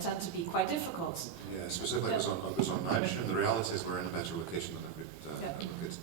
tend to be quite difficult. Yeah, specifically it was on nitrogen. The reality is we're in a better location than we could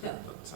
but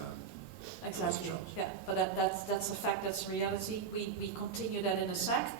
exactly. Yeah, but that's a fact, that's reality. We continue that in a sec.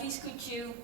Please could you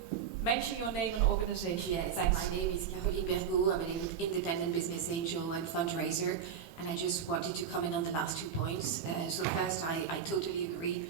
mention your name and organization? Yes, thanks. My name is Caroline Bergot. I'm an independent business angel and fundraiser, and I just wanted to comment on the last 2 points. So first, I totally agree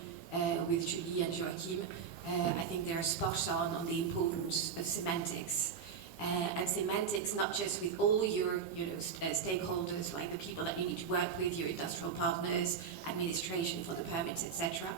with Julie and Joachim. I think they're spot on the importance of semantics. And semantics, not just with all your stakeholders, like the people that you need to work with, your industrial partners, administration for the permits, etc.,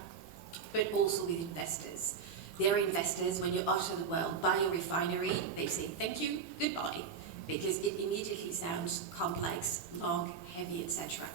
but also with investors. They're investors. When you utter the word biorefinery, they say thank you, goodbye, because it immediately sounds complex, long, heavy, etc.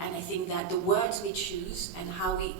And I think that the words we choose and how we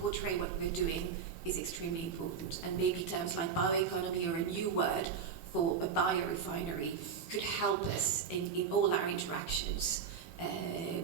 portray what we're doing is extremely important. And maybe terms like bioeconomy or a new word for a biorefinery could help us in all our interactions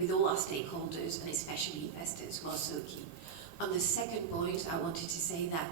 with all our stakeholders and especially investors who are so key. On the second point, I wanted to say that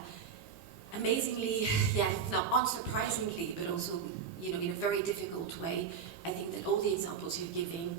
amazingly, yeah, not unsurprisingly, but also, you know, in a very difficult way, I think that all the examples you're giving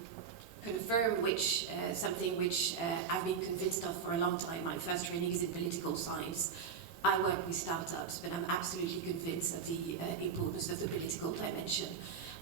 confirm something which I've been convinced of for a long time. My first training is in political science. I work with startups, but I'm absolutely convinced of the importance of the political dimension.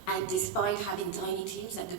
And despite having tiny teams at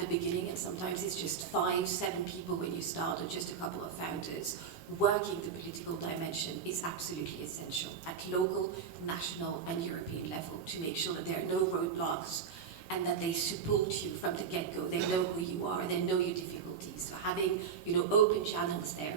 the beginning, and sometimes it's just 5, 7 people when you start, or just a couple of founders, working the political dimension is absolutely essential at local, national, and European level to make sure that there are no roadblocks and that they support you from the get-go. They know who you are, they know your difficulties. So having, you know, open channels there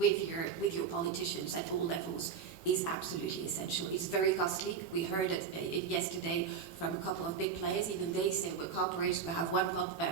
with your politicians at all levels is absolutely essential. It's very costly. We heard it yesterday from a couple of big players. Even they say we're corporates, we have one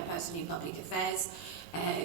person in public affairs,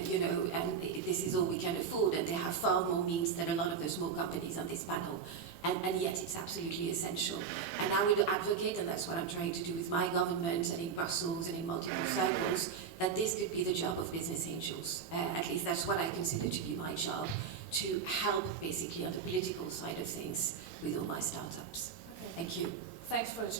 you know, and this is all we can afford, and they have far more means than a lot of the small companies on this panel. And yet it's absolutely essential. And I would advocate, and that's what I'm trying to do with my government and in Brussels and in multiple circles, that this could be the job of business angels. At least that's what I consider to be my job, to help basically on the political side of things with all my startups. Okay. Thank you. Thanks for this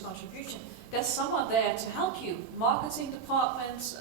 contribution. There's someone there to help you. Marketing department,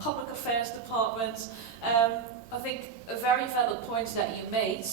public affairs department. I think a very valid point that you made,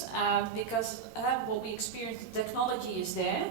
because what we experience, the technology is there.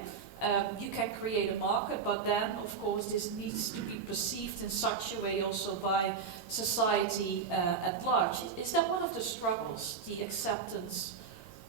You can create a market, but then, of course, this needs to be perceived in such a way also by society at large. Is that one of the struggles, the acceptance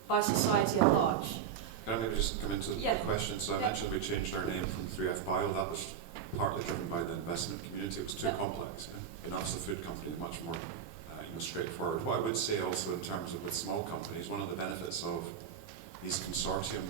by society at large? Can I maybe just come into the question? So I mentioned we changed our name from 3F Bio. That was partly driven by the investment community. It was too complex. Enough's a food company, much more straightforward. What I would say also in terms of with small companies, one of the benefits of these consortium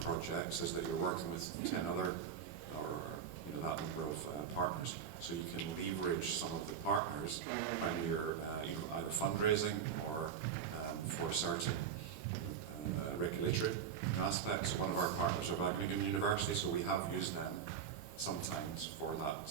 projects is that you're working with 10 other, or you know, that number of partners, so you can leverage some of the partners when you're either fundraising or for certain regulatory aspects. One of our partners are Wageningen University, so we have used them sometimes for that.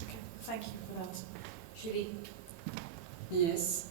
Okay, thank you for that. Julie? Yes.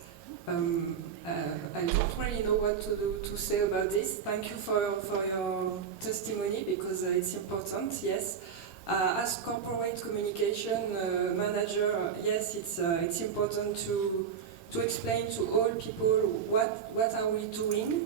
I don't really know what to say about this. Thank you for your testimony, because it's important, yes. As corporate communication manager, yes, it's important to explain to all people what are we doing.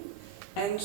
And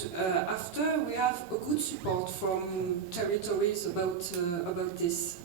after, we have a good support from territories about this.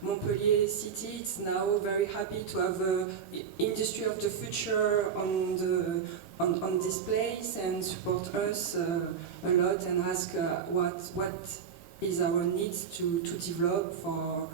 Montpellier city is now very happy to have industry of the future on this place and support us a lot and ask what is our needs to develop for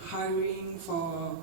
hiring, for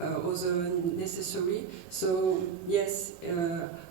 other necessary. So yes,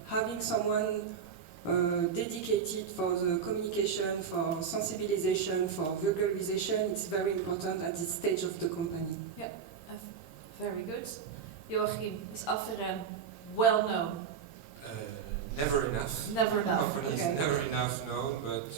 having someone dedicated for the communication, for sensibilization, for vulgarization, it's very important at this stage of the company. Yeah, very good. Joachim, is AFYREN well known? Never enough. Never enough. Company is Okay. never enough known, but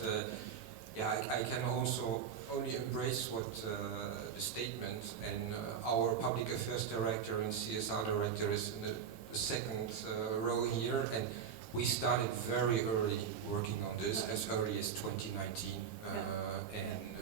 yeah, I can also only embrace what the statement, and our public affairs director and CSR director is in the second row here, and we started very early working on this, as early as 2019, and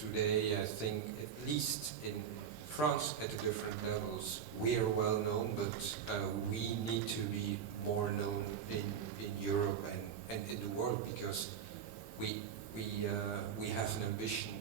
today I think at least in France at the different levels we are well known, but we need to be more known in Europe and in the world, because we have an ambition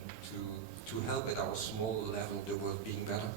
to help at our small level the world being better.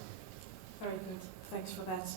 Very good. Thanks for that.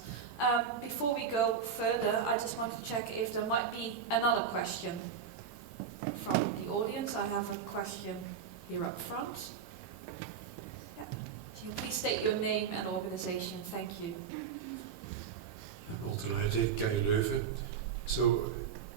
Before we go further, I just want to check if there might be another question from the audience. I have a question here up front. Yeah. Can you please state your name and organization? Thank you. Moderator, Leuven. So,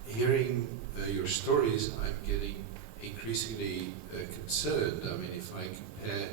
hearing your stories, I'm getting increasingly concerned. I mean, if I compare,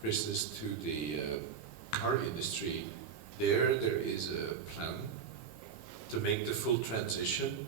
for instance, to the car industry, there is a plan to make the full transition.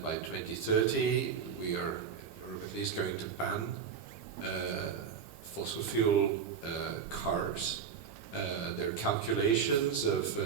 By 2030, we are, or at least going to ban fossil fuel cars. There are calculations of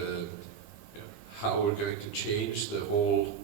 how we're going to change the whole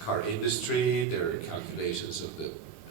car industry. There are calculations of the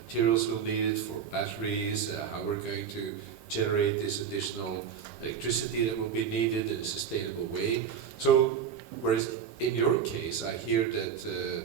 materials we'll need for batteries, how we're going to generate this additional electricity that will be needed in a sustainable way. So, whereas in your case, I hear that,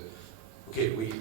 okay, we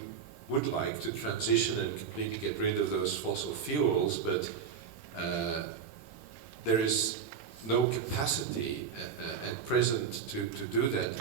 would like to transition and completely get rid of those fossil fuels, but there is no capacity at present to do that.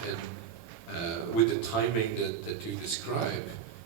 And with the timing that you describe,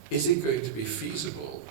is it going to be feasible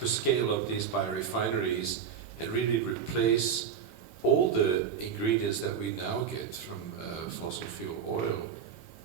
to scale up these biorefineries and really replace all the ingredients that we now get from fossil fuel oil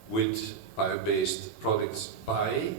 with bio-based products by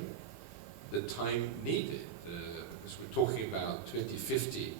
the time needed? Because we're talking about 2050,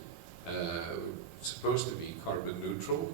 supposed to be carbon neutral.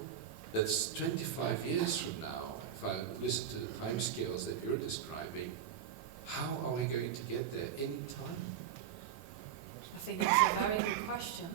That's 25 years from now. If I listen to the timescales that you're describing, how are we going to get there in time? I think that's a very good question.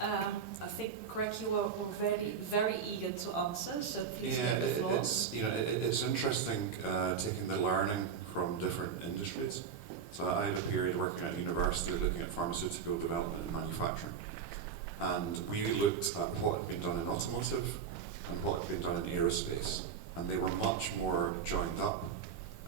I think, Greg, you were very, very eager to answer, so please get the floor. It's interesting taking the learning from different industries. So I had a period working at university looking at pharmaceutical development and manufacturing. And we looked at what had been done in automotive and what had been done in aerospace. And they were much more joined up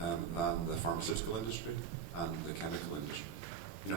than the pharmaceutical industry and the chemical industry.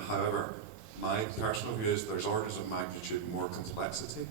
However, my personal view is there's orders of magnitude more complexity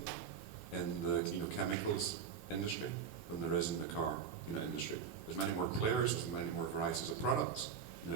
in the chemicals industry than there is in the car industry. There's many more players, there's many more varieties of products.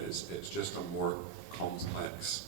It's just a more complex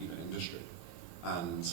industry. And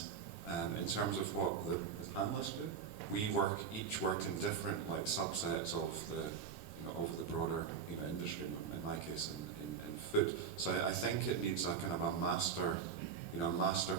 in terms of what the panelists do, we each worked in different subsets of the broader industry. In my case, in food. So I think it needs a kind of a master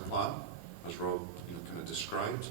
plan, as Rob kind of described.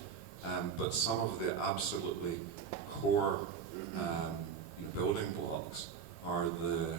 But some of the absolutely core building blocks are the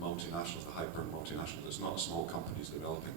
multinationals, the hyper multinationals. It's not small companies developing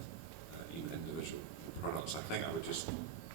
individual products. I think I would just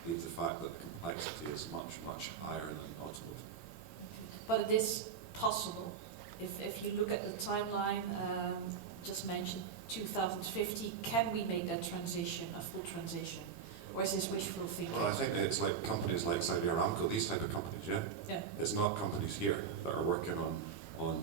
leave the fact that the complexity is much, much higher than automotive. But it is possible. If you look at the timeline, just mentioned 2050, can we make that transition, a full transition? Or is this wishful thinking? Well, I think it's like companies like Saudi Aramco, these type of companies, yeah? It's not companies here that are working on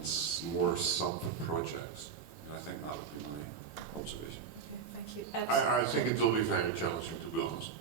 more sub-projects. I think that would be my observation. Okay, thank you. I think it will be very challenging, to be honest.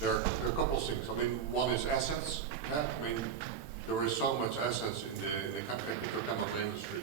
There are a couple of things. One is assets. Yeah? There is so much assets in the petrochemical industry,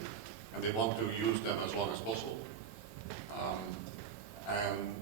and they want to use them as long as possible. And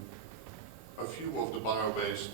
a few of the bio-based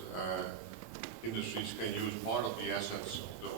industries can use part of the assets of the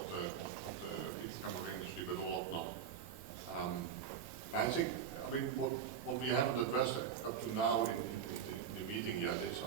petrochemical industry, but all of not. I think, what we haven't addressed up to now in the meeting yet is,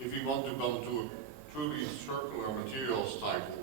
if we want to come to a truly circular materials cycle,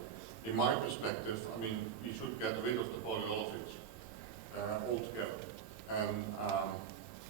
in my perspective, we should get rid of the polyolefins altogether. And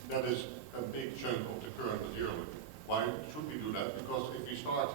that is a big chunk of the current material. Why should we do that? Because if we start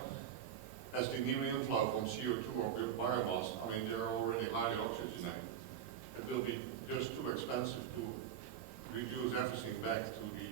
as the new inflow from CO2 or biomass, they're already highly oxygenated. It will be just too expensive to reduce everything back to the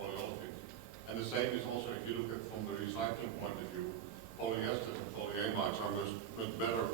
polyolefins. And the same is also, if you look at from the recycling point of view, polyesters and polyamides are much better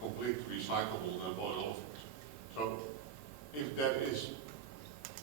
completely recyclable than polyolefins. So if that is,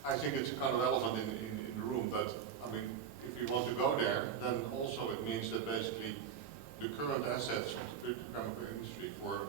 I think it's a kind of elephant in the room, but if we want to go there, then also it means that basically the current assets of the petrochemical industry for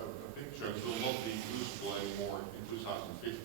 a big chunk will not be usable anymore in 2050.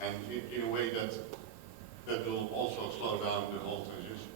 And in a way that will also slow down the whole transition.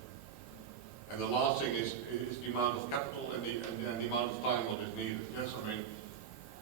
And the last thing is the amount of capital and the amount of time what is needed. Yes,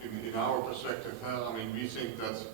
in our perspective, we think that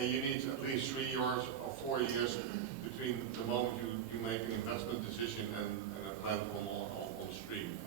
you need at least 3 years or 4 years between the moment you make an investment decision and a plant on stream.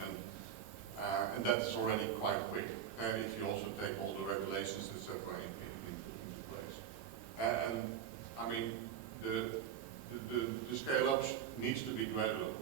And that's already quite quick if you also take all the regulations, etc. into place. And the scale-ups needs to be gradual.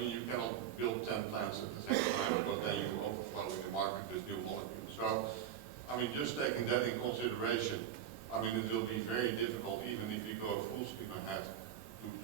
You cannot build 10 plants at the same time because then you overflow in the market with new molecules. So, just taking that in consideration, it will be very difficult, even if you go full steam ahead,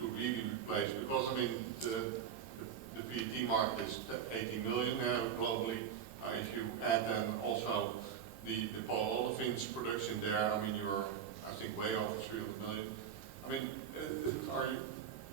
to really replace, because I mean, the PET market is 80 million globally. If you add then also the polyolefins production there, I mean, you're, I think, way over 300 million. I mean, it are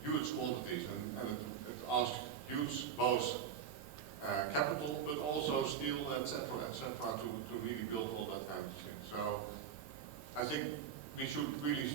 huge quantities, and it asks huge both capital, but also steel, etc., to really build all that kind of thing. So I think we should really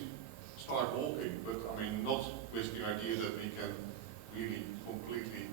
start walking, but I mean, not with the idea that we can really completely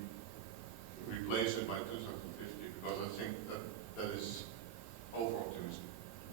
replace it by 2050, because I think that is over-optimistic.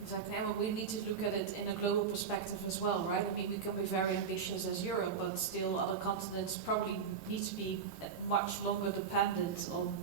Exactly, and we need to look at it in a global perspective as well, right? I mean, we can be very ambitious as Europe, but still other continents probably need to be much longer dependent on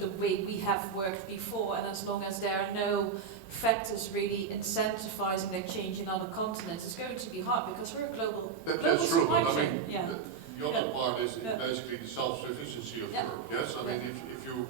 the way we have worked before, and as long as there are no factors really incentivizing that change in other continents, it's going to be hard because we're a global That's true, supply but I chain. mean, Yeah. the other part is basically the self-sufficiency of Europe, yes? I mean, if you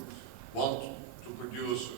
want to produce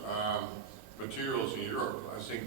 materials in Europe, I think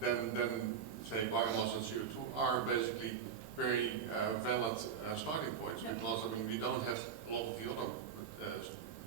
then say biomass and CO2 are basically very valid starting points, because I mean we don't have a lot of the other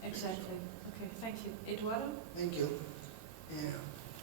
Exactly. Okay, thank you. Eduardo? Thank you.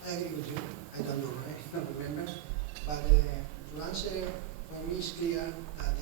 I agree with you. I don't know, I don't remember. But to answer, for me it's clear that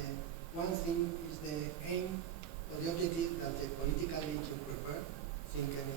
one thing is the aim or the objective that the politically to prepare, thinking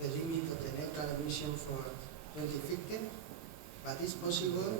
the limit of the neutral emission for 2050. But it's possible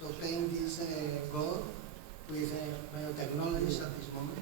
to obtain this goal with biotechnologies at this moment.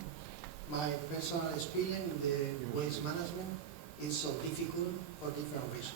My personal experience in the waste management is so difficult for different reasons.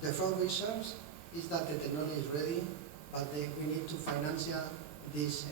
The first reason is that the technology is ready, but we need to finance this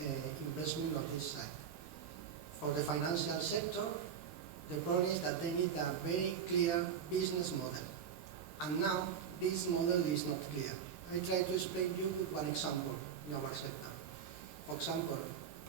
investment of this side. For the financial sector, the problem is that they need a very clear business model. And now, this model is not clear. I try to explain you with one example in our sector. For example,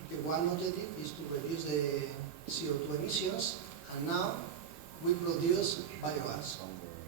the one objective is to reduce the CO2 emissions, and now we produce biogas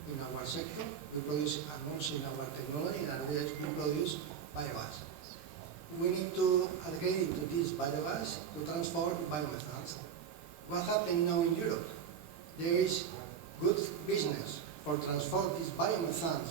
in our sector. We produce, and also in our technology, and we produce biogas. We need to upgrade to this biogas to transform biomethane. What happened now in Europe? There is good business for transform this biomethane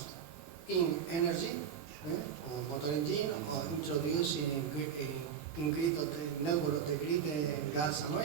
in energy, or motor engine, or introduce in grid of the network of the grid gas and oil.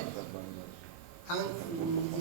And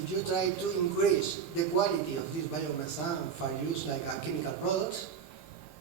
if you try to increase the quality of this biomethane for use like a chemical products,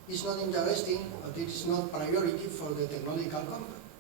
it's not interesting, but it is not priority for the technological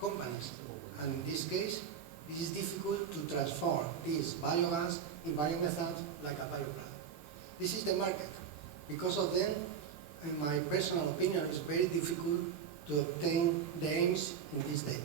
companies. And in this case, it is difficult to transform this biogas in biomethane like a bioproduct. This is the market. Because of them, in my personal opinion, it's very difficult to obtain the aims in this date.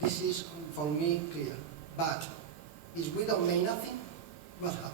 This is, for me, clear. But if we don't make nothing, what happens?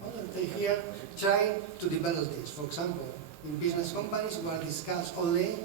Well, they here try to develop this. For example, in business companies, we are discussing only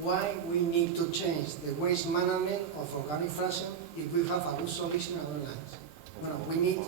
why we need to change the waste management of organic fraction if we have a good solution on other lines. Well, we need,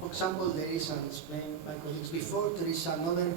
for example, there is, and explained by colleagues before, there is another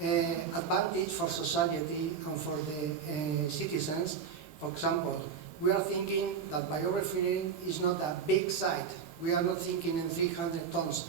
advantage for society and for the citizens. For example, we are thinking that biorefinery is not a big site. We are not thinking in 300 tons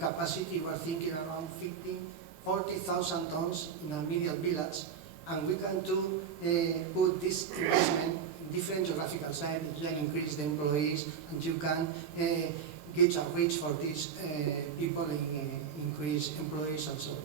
capacity. We are thinking around 40,000 tons in a medium village, and we can put this investment in different geographical sites. You can increase the employees, and you can get a reach for these people and increase employees and so on.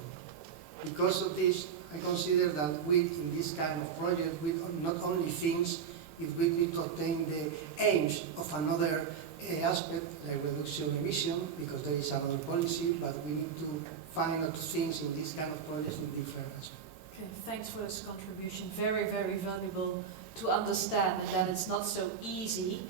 Because of this, I consider that we, in this kind of project, we not only things if we need to obtain the aims of another aspect, like reduction emission, because there is another policy, but we need to find out things in this kind of projects in different aspects. Okay, thanks for this contribution. Very, very valuable to understand that it's not so easy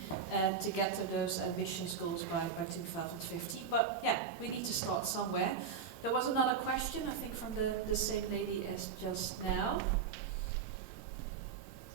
to get to those ambitious goals by 2050. But yeah, we need to start somewhere. There was another question, I think, from the same lady as just now.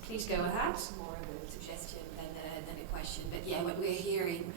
Please go ahead. It's more of a suggestion than a question. But yeah, what we're hearing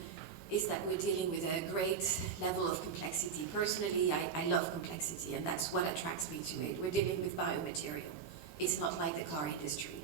is that we're dealing with a great level of complexity. Personally, I love complexity, and that's what attracts me to it. We're dealing with biomaterial. It's not like the car industry.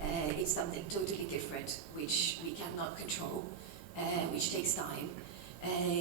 It's something totally different, which we cannot control. which takes time.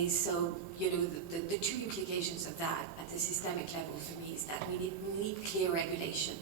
So, the two implications of that at the systemic level for me is that we need clear regulation.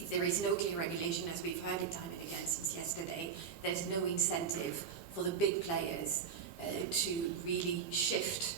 If there is no clear regulation, as we've heard it time and again since yesterday, there's no incentive for the big players to really shift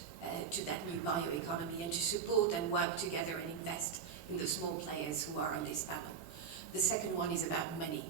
to that new bioeconomy and to support and work together and invest in the small players who are on this panel. The second one is about money.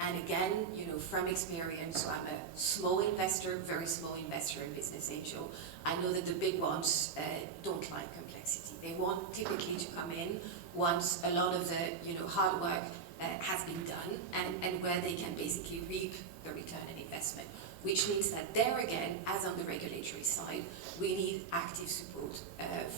And again, from experience, so I'm a small investor, very small investor in business angel. I know that the big ones don't like complexity. They want typically to come in once a lot of the hard work has been done and where they can basically reap the return on investment. Which means that there again, as on the regulatory side, we need active support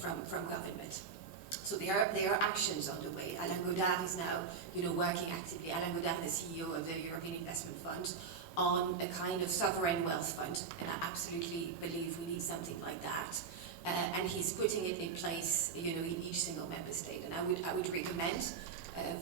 from government. So there are actions on the way. Alain Godard is now, working actively. Alain Godard, the CEO of the European Investment Fund, on a kind of sovereign wealth fund, and I absolutely believe we need something like that. And he's putting it in place, in each single member state. And I would recommend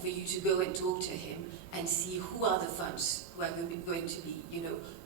for you to go and talk to him and see who are the funds who are going to be,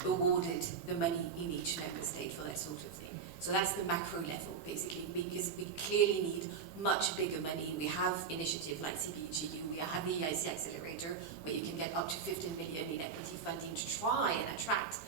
awarded the money in each member state for that sort of thing. So that's the macro level, basically, because we clearly need much bigger money. We have initiatives like CBE JU, we have the EIC Accelerator, where you can get up to 15 million in equity funding to try and attract.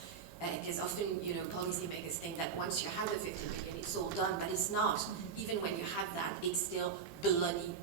Because often, policymakers think that once you have the 15 million, it's all done, but it's not. Even when you have that, it's still bloody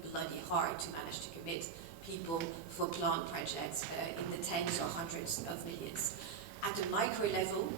hard to manage to commit people for plant projects in the tens or hundreds of millions. At a micro level,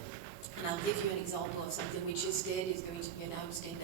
and I'll give you an example of something we just did, is going to be announced in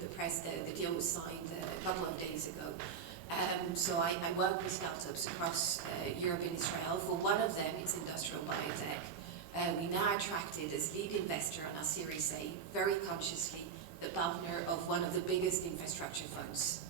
the press. The deal was signed a couple of days ago. So I work with startups across Europe and Israel. For one of them, it's industrial biotech. We now attracted as lead investor on our Series A, very consciously, the partner of one of the biggest infrastructure funds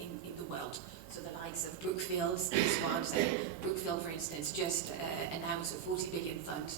in the world. So the likes of Brookfield, these ones, Brookfield, for instance, just announced a 40 billion fund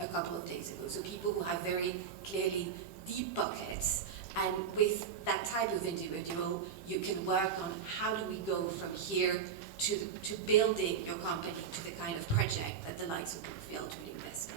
a couple of days ago. So people who have very clearly deep pockets, and with that type of individual, you can work on how do we go from here to building your company to the kind of project that the likes of Brookfield will invest in.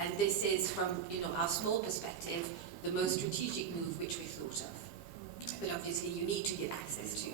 And this is, from our small perspective, the most strategic move which we thought of. But obviously you need to get access to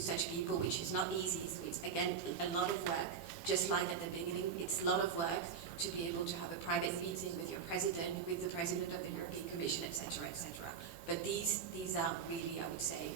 such people, which is not easy. So it's, again, a lot of work. Just like at the beginning, it's a lot of work to be able to have a private meeting with your president, with the president of the European Commission, etc., etc. But these are really, I would say,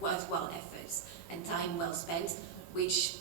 worthwhile efforts and time well spent, which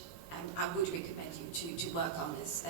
I would recommend you to work on this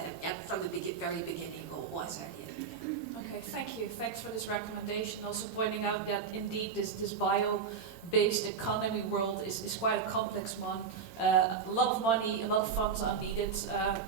from the very beginning or as early as you can. Okay, thank you. Thanks for this recommendation. Also pointing out that indeed this bio-based economy world is quite a complex one. A lot of money, a lot of funds are needed.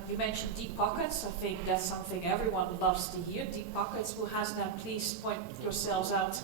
You mentioned deep pockets. I think that's something everyone loves to hear. Deep pockets. Who has them? Please point yourselves out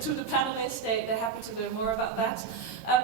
to the panelists. They're happy to learn more about that.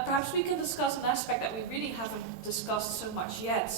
Perhaps we can discuss an aspect that we really haven't discussed so much yet.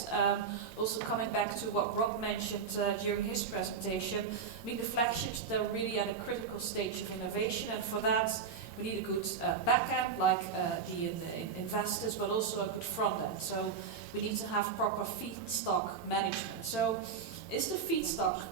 Also coming back to what Rob mentioned during his presentation. I mean, the flagships, they're really at a critical stage of innovation, and for that we need a good back end, like the investors, but also a good front end. So we need to have proper feedstock management. So is the feedstock,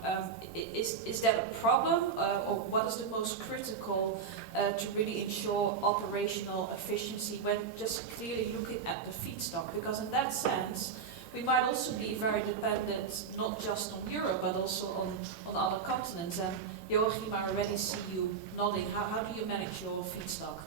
is that a problem, or what is the most critical to really ensure operational efficiency when just clearly looking at the feedstock? Because in that sense, we might also be very dependent, not just on Europe, but also on other continents. And Joachim, I already see you nodding. How do you manage your feedstock?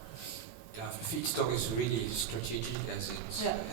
Yeah, feedstock is really strategic, as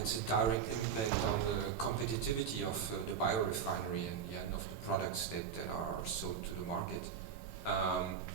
it's a direct impact on the competitivity of the biorefinery and the end of the products that are sold to the market.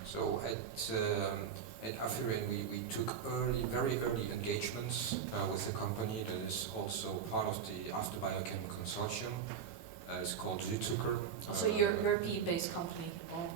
So at AFYREN we took very early engagements with the company that is also part of the After Biochem Consortium. It's called Zuzucker. So you're a European-based company? Or?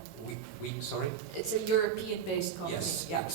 Sorry? It's a European-based company. Yes, yeah.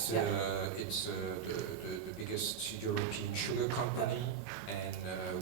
It's the biggest European sugar company, and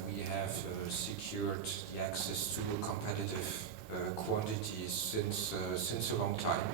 we have secured the access to competitive quantities since a long time.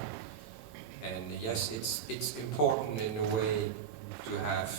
And yes, it's important in a way to have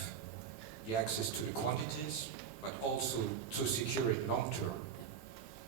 the access to the quantities, but also to secure it long term.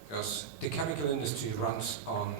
Because the chemical industry runs on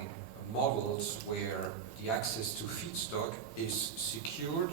models where the access to feedstock is secured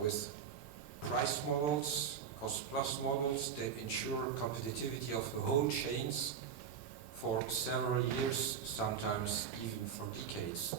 with price models, cost-plus models that ensure competitivity of the whole chains for several years, sometimes even for decades.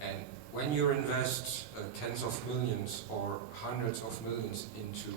And when you invest tens of millions or hundreds of millions into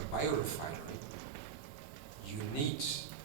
a biorefinery, you need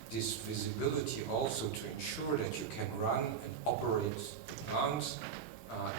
this visibility also to ensure that you can run and operate the plant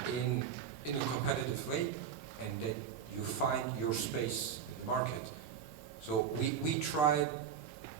in a competitive way, and that you find your space in the market. So we tried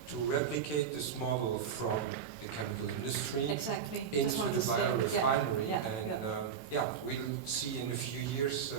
to replicate this model from the chemical industry Exactly. into the biorefinery, Yeah. and we'll see in a few years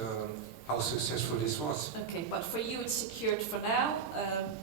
how successful this was. Okay, but for you it's secured for now.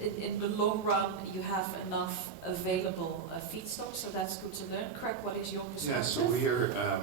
In the long run, you have enough available feedstock, so that's good to learn. Craig, what is your perspective? Yeah, so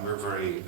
we're very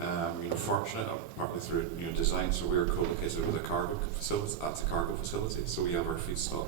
fortunate, partly through design. So we're co-located with a cargo facility at the cargo facility. So we have our feedstock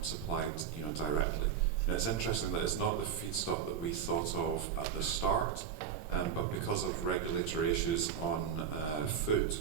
supplied directly. And it's interesting that it's not the feedstock that we thought of at the start, but because of regulatory issues on food.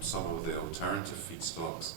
Some of the alternative feedstocks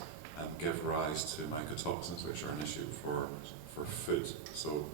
give rise to mycotoxins, which are an issue for food. So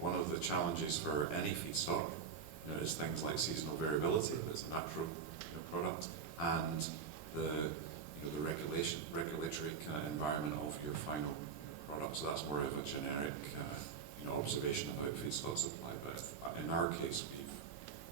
one of the challenges for any feedstock is things like seasonal variability, if it's a natural product, and the regulatory kind of environment of your final product. So that's more of a generic observation about feedstock supply. But in our case,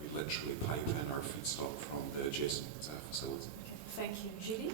we literally pipe in our feedstock from the adjacent facility. Thank you. Julie?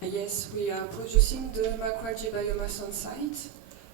Yes, we are producing the macroalgae biomass on site,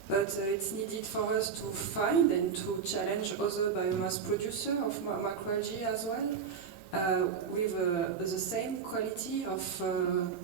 but it's needed for us to find and to challenge other biomass producers of macroalgae as well, with the same quality of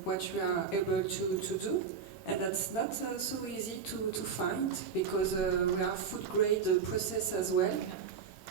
what we are able to do. And that's not so easy to find, because we have food grade process as well,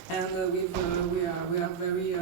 and we are very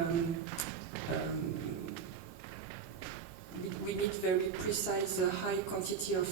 we need very precise high quantity of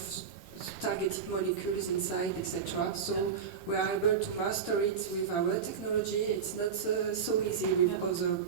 targeted molecules inside, etc. So we are able to master it with our technology. It's not so easy with other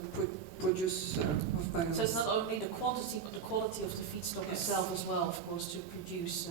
producers of biomass. So it's not only the quantity, but the quality of the feedstock itself as well, of course, to produce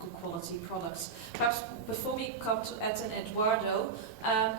good quality products. Perhaps before we come to Ed and Eduardo,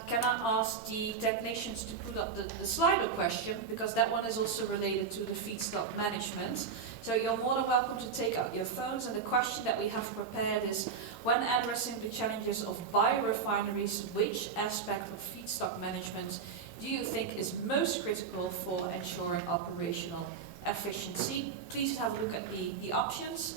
can I ask the technicians to put up the Slido question, because that one is also related to the feedstock management. So you're more than welcome to take out your phones, and the question that we have prepared is, when addressing the challenges of biorefineries, which aspect of feedstock management do you think is most critical for ensuring operational efficiency? Please have a look at the options.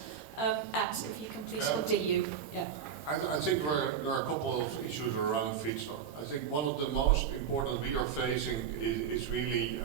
Ed, if you can please continue. Yeah. I think there are a couple of issues around feedstock. I think one of the most important we are facing is really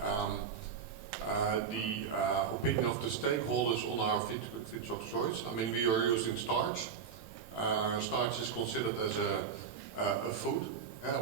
the opinion of the stakeholders on our feedstock choice. I mean, we are using starch. Starch is considered as a food,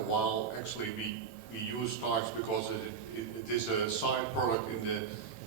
while actually we use starch because it is a side product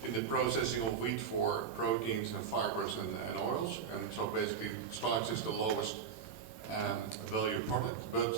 in the processing of wheat for proteins and fibers and oils. And so basically starch is the lowest value product. But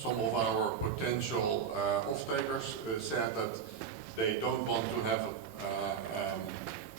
some of our potential off-takers said that they don't want to have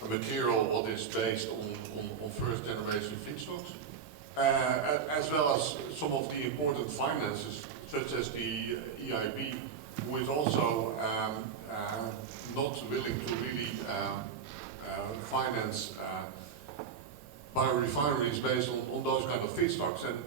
a material what is based on first generation feedstocks, as well as some of the important finances, such as the EIB, who is also not willing to really finance biorefineries based on those kind of feedstocks. And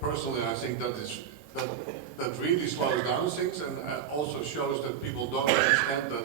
personally, I think that really slows down things, and also shows that people don't understand that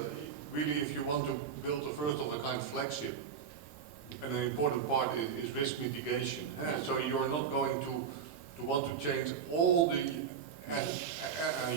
really, if you want to build a first of a kind flagship, and an important part is risk mitigation. So you're not going to want to change all the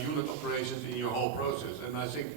unit operations in your whole process. And I think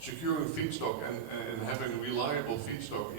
securing feedstock and having reliable feedstock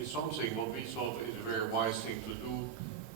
is something what we thought is a very wise thing to do,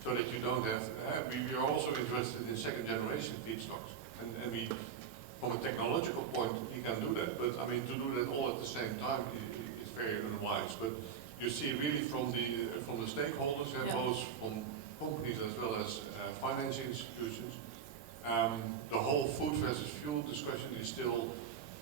so that you don't have, we are also interested in second generation feedstocks. And we, from a technological point, we can do that. But I mean, to do that all at the same time is very unwise. But you see really from the stakeholders, both from companies as well as financing institutions, the whole food versus fuel discussion is still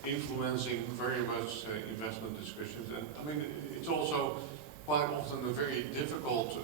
influencing very much investment discussions. And I mean, it's also quite often a very difficult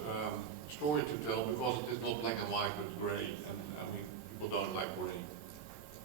story to tell because it is not black and white but grey, and I mean, people don't like grey.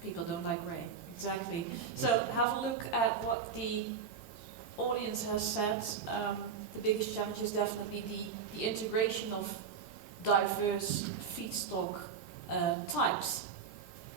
People don't like grey, exactly. So have a look at what the audience has said. The biggest challenge is definitely the integration of diverse feedstock types.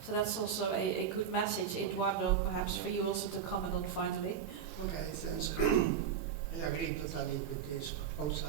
So that's also a good message. Eduardo, perhaps for you also to comment on finally. Okay, thanks. I agree totally with this proposal.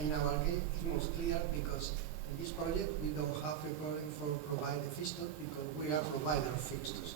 In our case, it's most clear because in this project we don't have a problem for provide the feedstock because we are provider of feedstocks.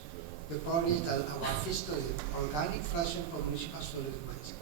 The problem is that our feedstock is organic fraction for municipal solid waste.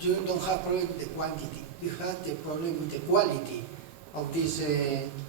You don't have problem with the quantity. You have the problem with the quality of this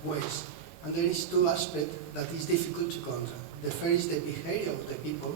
waste. And there is two aspects that is difficult to control. The first is the behavior of the people,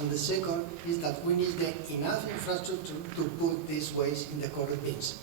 and the second is that we need enough infrastructure to put this waste in the correct bins.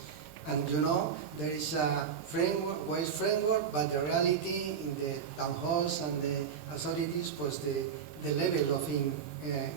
And you know, there is a framework, waste framework, but the reality in the town halls and the authorities was the level of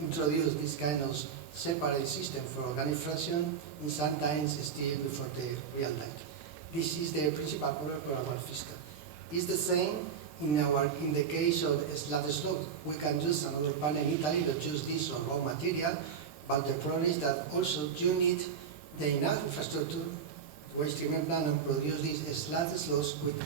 introduce this kind of separate system for organic fraction is sometimes still before the real life. This is the principal problem for our feedstock. It's the same in the case of slab slope. We can use another panel in Italy that use this on raw material, but the problem is that also you need the enough infrastructure, waste treatment plant, and produce these slab slopes with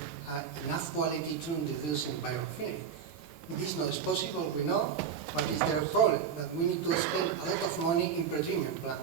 enough quality to introduce in biorefinery. It is not possible, we know, but it's their problem that we need to spend a lot of money in pre-treatment plant.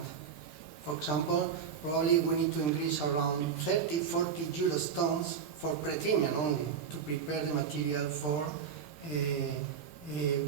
For example, probably we need to increase around 30-40 euros tons for pre-treatment only to prepare the material for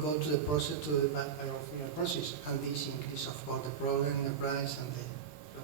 go to the process, to the biorefinery process, and this increase of course the problem, the price, and the.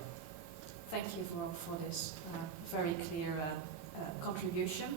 Thank you for this very clear contribution.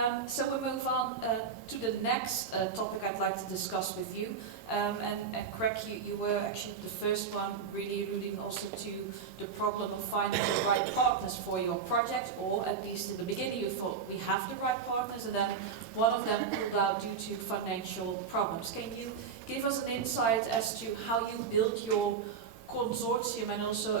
So we move on to the next topic I'd like to discuss with you. And Craig, you were actually the first one really alluding also to the problem of finding the right partners for your project, or at least in the beginning you thought we have the right partners, and then one of them pulled out due to financial problems. Can you give us an insight as to how you built your consortium and also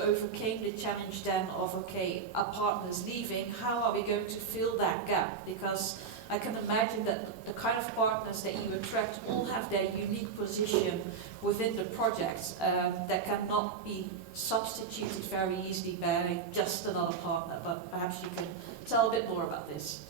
overcame the challenge then of, okay, our partners leaving, how are we going to fill that gap? Because I can imagine that the kind of partners that you attract all have their unique position within the project that cannot be substituted very easily by just another partner, but perhaps you can tell a bit more about this.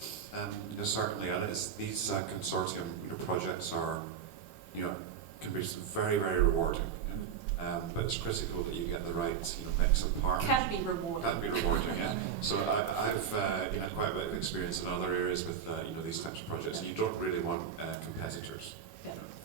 Certainly, and these consortium projects are, can be very, very rewarding. But it's critical that you get the right mix of partners. Can be rewarding. Can be rewarding, yeah. So I've had quite a bit of experience in other areas with these types of projects. And you don't really want competitors.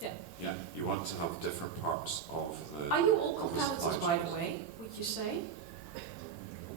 Yeah. Yeah. You want to have different parts of the. Are you all competitors, by the way? Would you say?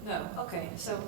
No. Okay. So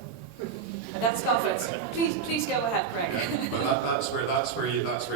that's covered. Please go ahead, Greg. But that's where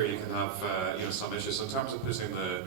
you can have some issues in terms of putting the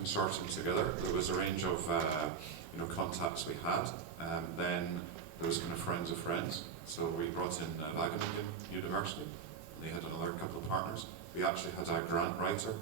consortium together. There was a range of contacts we had. Then there was kind of friends of friends. So we brought in Wageningen University. They had another couple of partners. We actually had a grant writer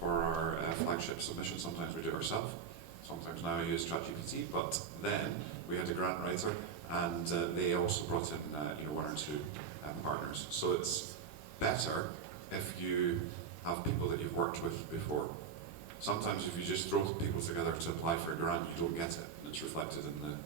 for our flagship submission. Sometimes we do it ourselves. Sometimes now we use ChatGPT. But then we had a grant writer, and they also brought in one or two partners. So it's better if you have people that you've worked with before. Sometimes if you just throw people together to apply for a grant, you don't get it, and it's reflected in the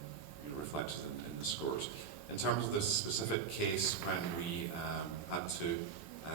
in the scores. In terms of this specific case, when we had to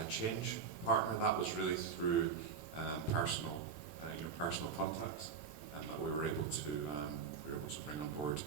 change partner, that was really through personal contacts, and that we were able to bring on board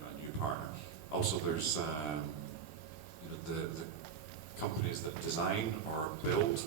a new partner. Also, there's the companies that design or build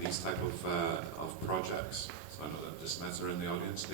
these type of projects. I know that Giménez are in the audience.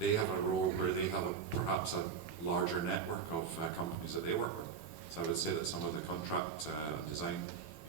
They have a role where they have perhaps a larger network of companies that they work with. So I would say that some of the contract design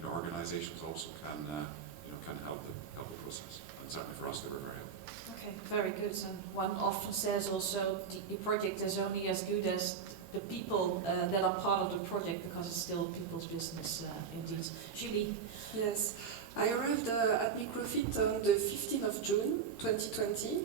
organisations also can help the process. And certainly for us, they were very helpful. Okay, very good. And one often says also the project is only as good as the people that are part of the project, because it's still people's business indeed. Julie? Yes, I arrived at Microphyt on the 15th of June 2020,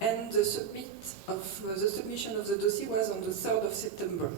and the submission of the dossier was on the 3rd of September.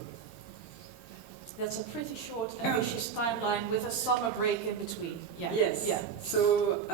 That's a pretty short, ambitious timeline with a summer break in between. Yeah. Yes. Yeah. So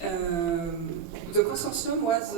the consortium was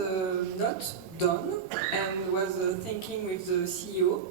not done and was thinking with the CEO.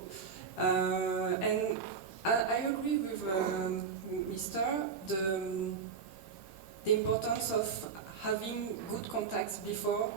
And I agree with Mr. The importance of having good contacts before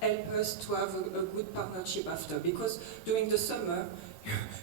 help us to have a good partnership after, because during the summer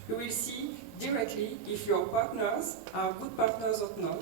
you will see directly if your partners are good partners or not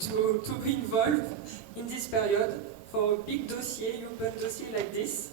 to be involved in this period for a big dossier, open dossier like this,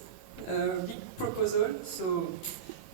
big proposal. So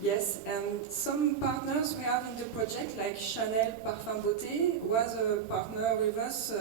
yes, and some partners we have in the project, like Chanel Parfum Beauté was a partner with us,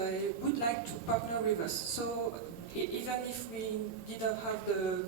would like to partner with us. So even if we didn't have the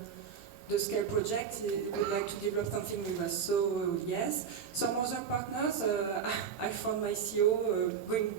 scale project, he would like to develop something with us. So yes, some other partners, I found my CEO going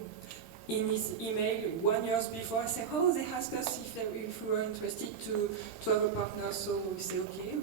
in his email 1 year before, I said, oh, they asked us if we were interested to have a partner. So we say, okay,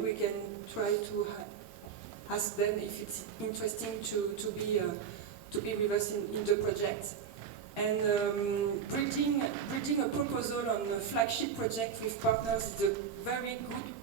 we can try to ask them if it's interesting to be with us in the project. And bridging a proposal on a flagship project with partners is a very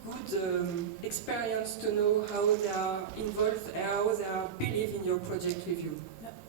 good experience to know how they are involved and how they are believe in your project with you.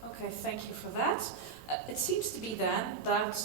Okay, thank you for that. It seems to be then that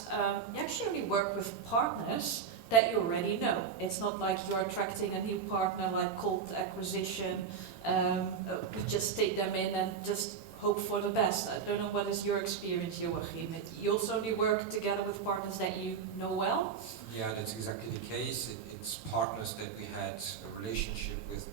you actually only work with partners that you already know. It's not like you're attracting a new partner like cold acquisition. We just take them in and just hope for the best. I don't know what is your experience, Joachim. You also only work together with partners that you know well? Yeah, that's exactly the case. It's partners that we had a relationship with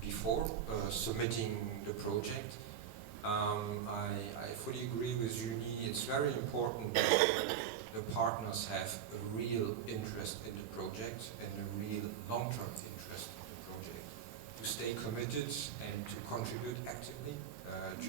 before submitting the project. I fully agree with Julie. It's very important that the partners have a real interest in the project and a real long-term interest in the project. To stay committed and to contribute actively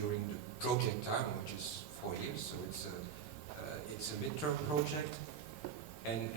during the project time, which is 4 years, so it's a midterm project. And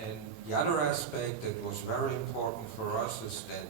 the other aspect that was very important for us is that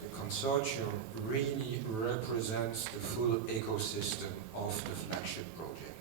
the consortium really represents the full ecosystem of the flagship project.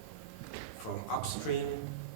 From upstream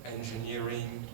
engineering,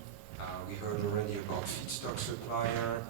we heard already about feedstock supplier,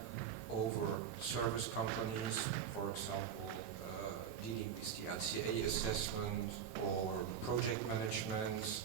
over service companies, for example, dealing with the LCA assessment or project management,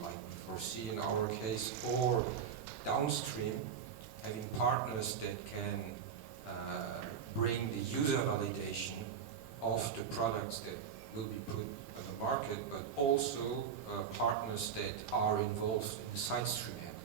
like we foresee in our case, or downstream, having partners that can bring the user validation of the products that will be put on the market, but also partners that are involved in the side stream end.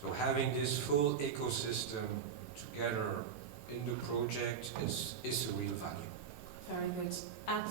So having this full ecosystem together in the project is a real value. Very good. And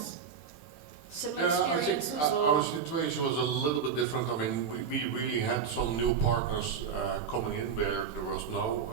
similar Yeah, I think experiences? our situation was a little bit different. I mean, we really had some new partners coming in where there was no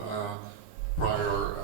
prior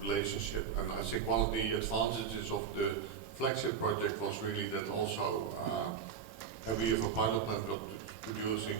relationship. And I think one of the advantages of the flagship project was really that also we have a pilot plant producing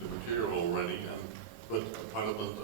the material already. But a pilot plant,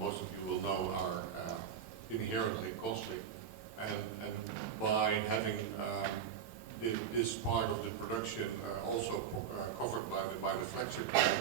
most of you will know, are inherently costly. And by having this part of the production also covered by the flagship plant,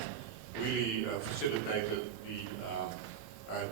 really facilitated the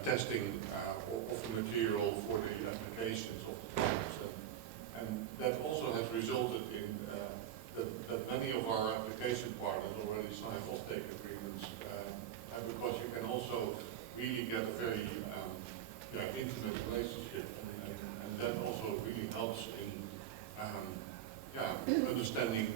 testing of the material for the applications of the products. And that also has resulted in that many of our application partners already signed off-take agreements, because you can also really get a very intimate relationship, and that also really helps in understanding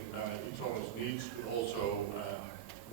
each other's needs, but also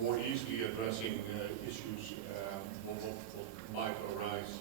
more easily addressing issues what might arise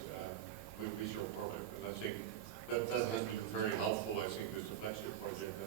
with your product. And I think that has been very helpful, I think, with the flagship project,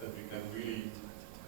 that we can really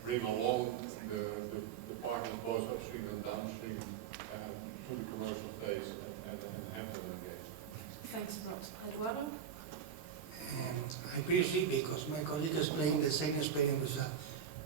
bring along the partners both upstream and downstream to the commercial phase and have them engaged. Thanks a lot. Eduardo? I briefly, because my colleague explained the same experience with that.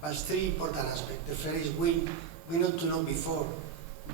But three important aspects. The first is we need to know before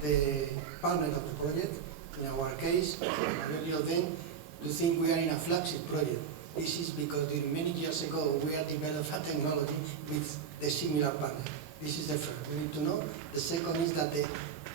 the partner of the project. In our case, many of them to think we are in a flagship project. This is because many years ago we have developed a technology with the similar partner. This is the first. We need to know. The second is that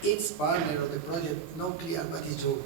each partner of the project, not clear what is your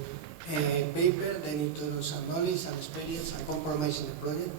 paper, they need to know some knowledge and experience and compromise in the project.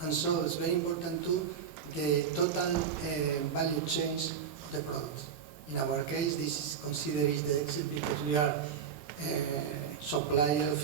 And so it's very important too, the total value change of the product. In our case, this is considered as the exit because we are supplier of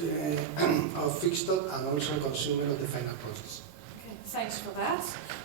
feedstock and also consumer of the final process. Okay, thanks for that.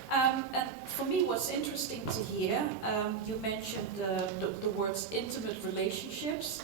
And for me, what's interesting to hear, you mentioned the words intimate relationships.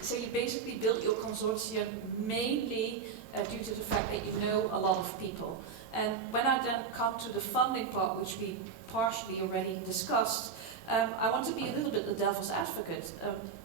So you basically built your consortium mainly due to the fact that you know a lot of people. And when I then come to the funding part, which we partially already discussed, I want to be a little bit the devil's advocate.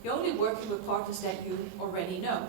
You're only working with partners that you already know.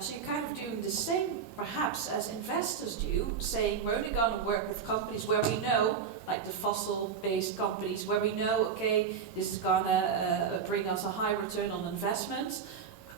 So you're kind of doing the same, perhaps, as investors do, saying we're only going to work with companies where we know, like the fossil-based companies, where we know, okay, this is going to bring us a high return on investment.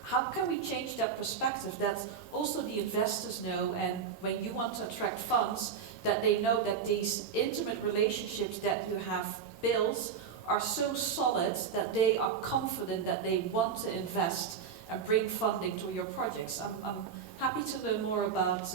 How can we change that perspective that also the investors know, and when you want to attract funds, that they know that these intimate relationships that you have built are so solid that they are confident that they want to invest and bring funding to your projects. I'm happy to learn more about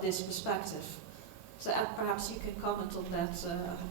this perspective. So perhaps you can comment on that,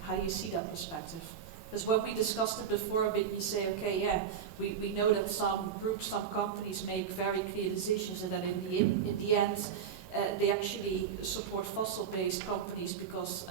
how you see that perspective. Because when we discussed it before a bit, you say, okay, yeah, we know that some groups, some companies make very clear decisions, and that in the end, they actually support fossil-based companies because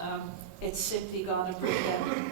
it's simply going to bring them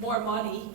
more money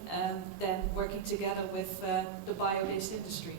than working together with the bio-based industry.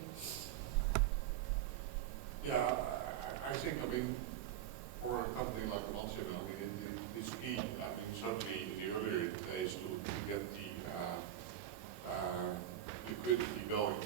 Yeah, I think, I mean, for a company like Avantium, I mean, it's key, I mean, certainly in the earlier days to get the liquidity going.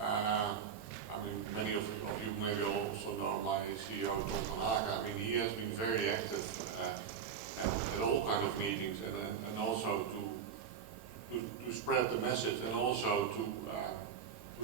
I mean, many of you maybe also know my CEO, John. I mean, he has been very active at all kind of meetings, and also to spread the message, and also to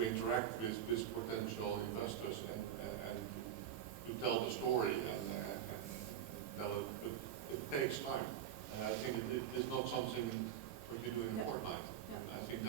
interact with potential investors and to tell the story and tell it. But it takes time, and I think it is not something what you do in a fortnight. And I think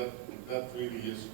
that really is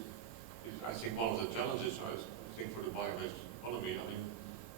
I think one of the challenges I think for the bio-based economy. I mean,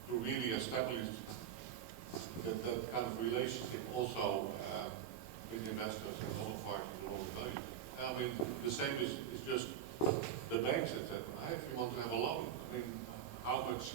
to really establish that kind of relationship also with investors and all parties along the value. I mean, the same is just the banks that said, hey, if you want to have a loan, I mean, how much,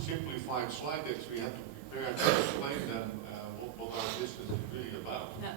simplified slide decks we have to prepare to explain them what our business is really about. Yeah.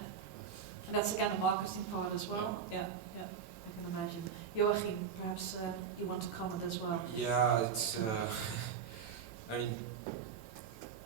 And that's again the marketing part as well. Yeah, I can imagine. Joachim, perhaps you want to comment as well. Yeah, it's. I mean,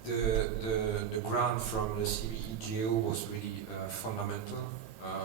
the grant from the CBE JU was really fundamental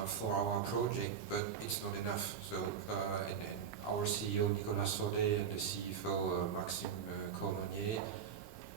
for our project, but it's not enough. So, and our CEO Nicolas Saudet and the CFO Maxime Colonier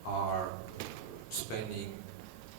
are spending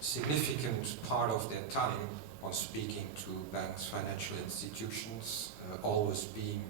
significant part of their time on speaking to banks, financial institutions, always being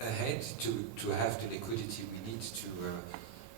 ahead to have the liquidity we need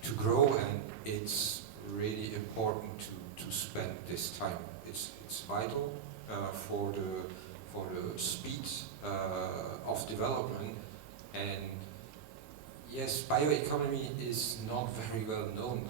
to grow, and it's really important to spend this time. It's vital for the speed of development. And yes, bioeconomy is not very well known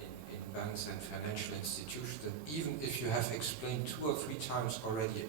in banks and financial institutions. And even if you have explained 2 or 3 times already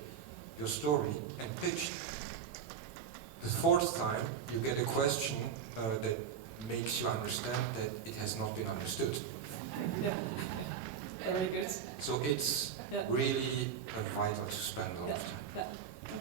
your story and pitched, the 4th time you get a question that makes you understand that it has not been understood. Yeah, very good. So it's really vital to spend a lot of time. Yeah.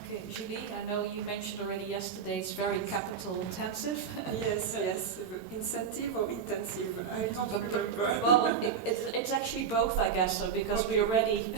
Okay, Julie, I know you mentioned already yesterday it's very capital intensive. Yes, incentive or intensive, I don't remember. Well, it's actually both, I guess, so because we already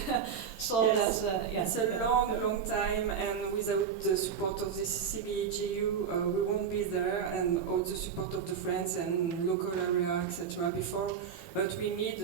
saw yes. that. It's a long time, and without the support of this CBE JU, we won't be there, and without the support of the friends and local area, etc. before, but we need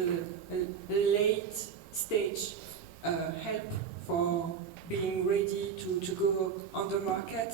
a late stage help for being ready to go on the market.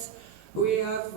We have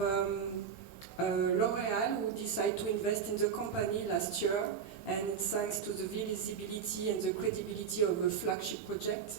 L'Oréal who decided to invest in the company last year, and it's thanks to the visibility and the credibility of a flagship project.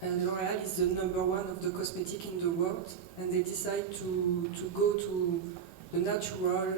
And L'Oréal is the #1 of the cosmetic in the world, and they decide to go to the natural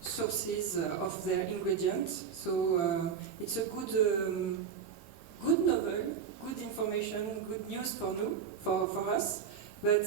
sources of their ingredients. So it's a good novel, good information, good news for us, but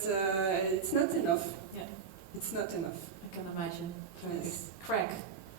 it's not enough. Yeah. It's not enough. I can imagine. Yes. Craig,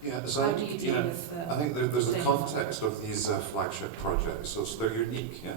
Yeah, so how do you deal with I think there's a things? context of these flagship projects, so they're unique, yeah?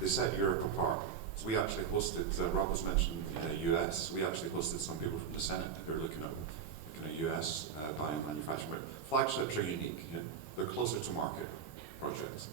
They set Europe apart. So we actually hosted, Rob was mentioning the US, we actually hosted some people from the Senate who are looking at US biomanufacturing. But flagships are unique, yeah? They're closer to market projects.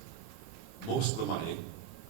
Most of the money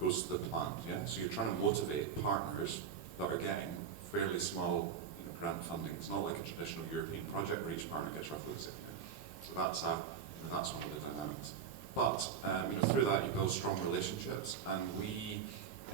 goes to the plant, yeah? So you're trying to motivate partners that are getting fairly small grant funding. It's not like a traditional European project where each partner gets roughly the same. So that's one of the dynamics. But through that you build strong relationships, and we,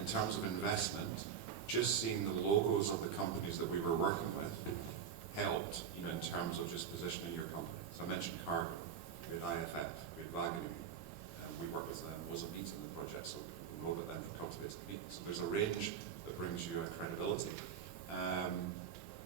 in terms of investment, just seeing the logos of the companies that we were working with helped, in terms of just positioning your company. So I mentioned Cargo, we had IFF, we had Wageningen, we work with them, was a meet in the project, so we know that then for cultivated meat. So there's a range that brings you credibility.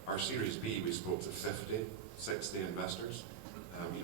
Our Series B, we spoke to 50, 60 investors,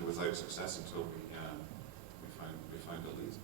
without success until we found a lead.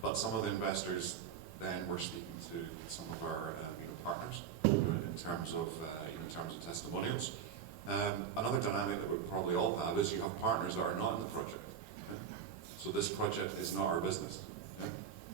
But some of the investors then were speaking to some of our partners in terms of testimonials. Another dynamic that we probably all have is you have partners that are not in the project. So this project is not our business.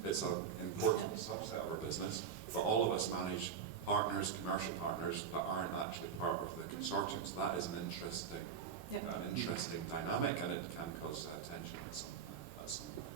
It's an important subset of our business, but all of us manage partners, commercial partners that aren't actually part of the consortium. So that is an interesting dynamic, and it can cause tension at some point.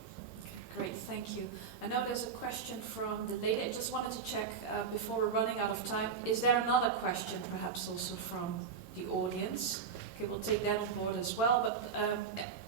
Great, thank you. I know there's a question from the lady. I just wanted to check before we're running out of time. Is there another question, perhaps also from the audience? Okay, we'll take that on board as well. But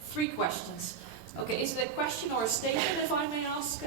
3 questions. Okay, is it a question or a statement, if I may ask?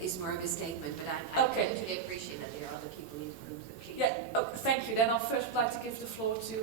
It's more of a statement, but I totally appreciate that there are other people in the room. So please. Yeah, thank you. Then I'll first like to give the floor to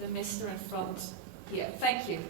the Mr. in front here. Thank you.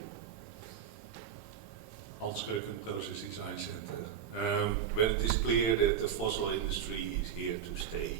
Hans Keuken, Process Design Center. When it is clear that the fossil industry is here to stay.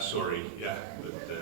Sorry, yeah, but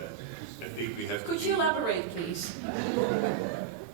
I think we have to. Could you elaborate, please?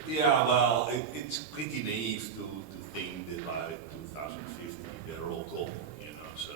Yeah, well, it's pretty naive to think that by 2050 they're all gone, so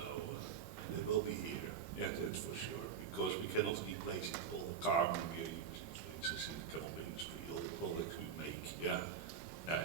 they will be here, yeah, that's for sure, because we cannot replace it, all the carbon we are using, for instance, in the chemical industry, all the products we make, yeah.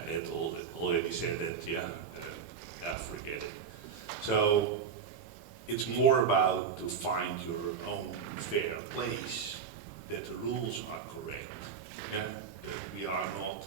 Ed already said that, forget it. So it's more about to find your own fair place, that the rules are correct, that we are not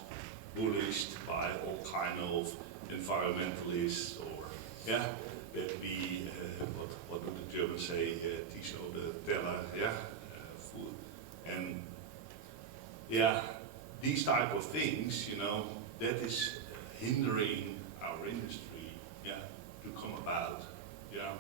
bullied by all kind of environmentalists, or that we, what do the Germans say, Tiso the teller, food, and these type of things, that is hindering our industry, to come about,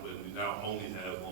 when we now only have 1%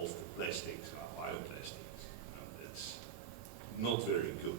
of the plastics are bioplastics. That's not very good.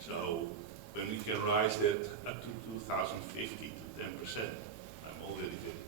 So when we can rise that up to 2050 to 10%, I'm already very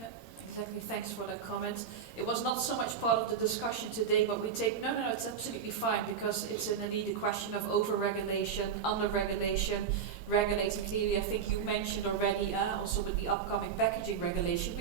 happy. Yeah, exactly. Thanks for that comment. It was not so much part of the discussion today, but we take, no, it's absolutely fine, because it's indeed a question of over-regulation, under-regulation, regulating clearly. I think you mentioned already, also with the upcoming packaging regulation,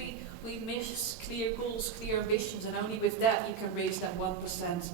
we miss clear goals, clear ambitions, and only with that you can raise that 1%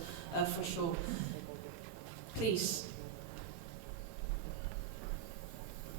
for sure. Please.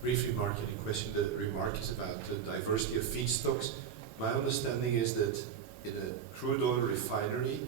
Brief remark in question. The remark is about the diversity of feedstocks. My understanding is that in a crude oil refinery,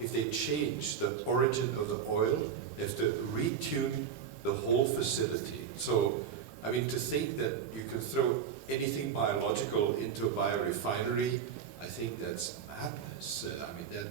if they change the origin of the oil, they have to retune the whole facility. So, I mean, to think that you can throw anything biological into a biorefinery, I think that's madness. I mean, that,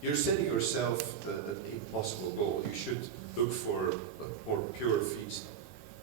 you're setting yourself an impossible goal. You should look for a more pure feedstock.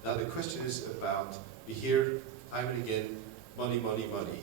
Now the question is about, we hear time and again, money, money, money.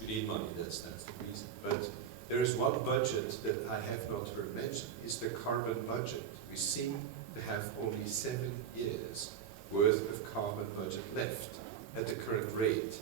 You need money, that's the reason. But there is one budget that I have not heard mentioned, is the carbon budget. We seem to have only 7 years worth of carbon budget left at the current rate.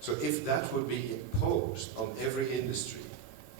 So if that would be imposed on every industry,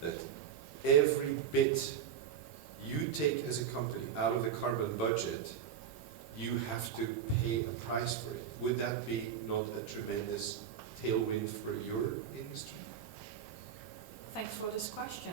that every bit you take as a company out of the carbon budget, you have to pay a price for it. Would that be not a tremendous tailwind for your industry? Thanks for this question.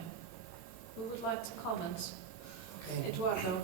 Who would like to comment? Okay. Eduardo.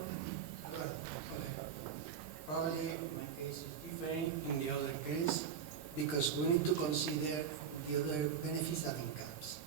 Probably my case is different in the other case because we need to consider the other benefits that it comes.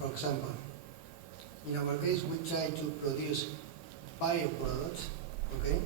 For example, in our case we try to produce bioproducts, okay,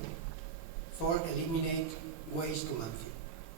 for eliminate waste to landfill.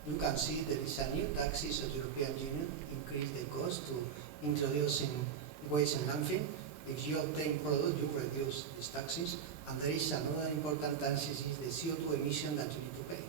You can see there is a new taxes of the European Union increase the cost to introducing waste in landfill. If you obtain product, you reduce these taxes. And there is another important taxes is the CO2 emission that you need to pay.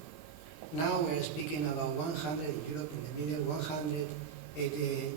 Now we're speaking about 100 in Europe, in the middle, 100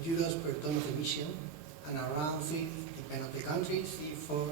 euros per ton of emission, and around 3, depending on the country, 3-4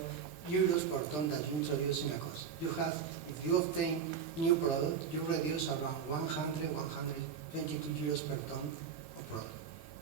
euros per ton that you introduce in a cost. You have, if you obtain new product, you reduce around 100, 122 euros per ton of product.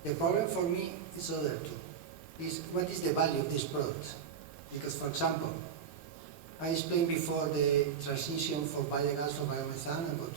The problem for me is other two. Is what is the value of this product? Because, for example, I explained before the transition for biogas or biomethane, but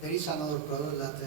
there is another product that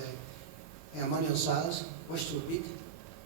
ammonium salts, waste turbid,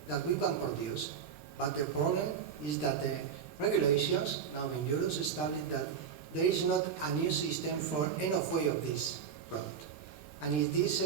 that we can produce. But the problem is that the regulations now in Europe establish that there is not a new system for end of way of this product. And if this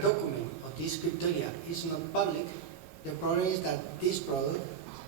document or this criteria is not public, the problem is that this product,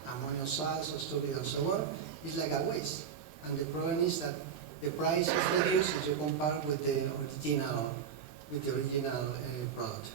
ammonium salts, turbid and so on, is like a waste. And the problem is that the price is reduced if you compare with the original product.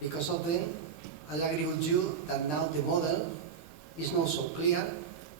Because of them, I agree with you that now the model is not so clear.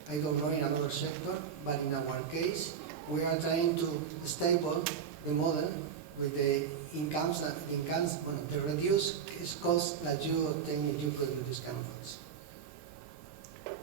I don't know in another sector, but in our case, we are trying to stable the model with the incomes, the reduced cost that you obtain if you produce this kind of goods.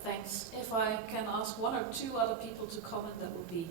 Thanks. If I can ask 1 or 2 other people to comment, that would be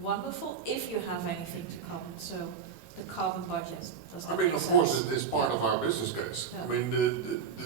wonderful, if you have anything to comment. So, the carbon budget, does that I mean, make of sense? course, it is part of our business case. Yeah. I mean,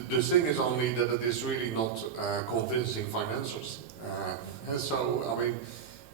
the thing is only that it is really not convincing financials. And so, I mean,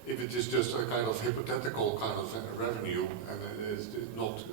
if it is just a kind of hypothetical kind of revenue and it is not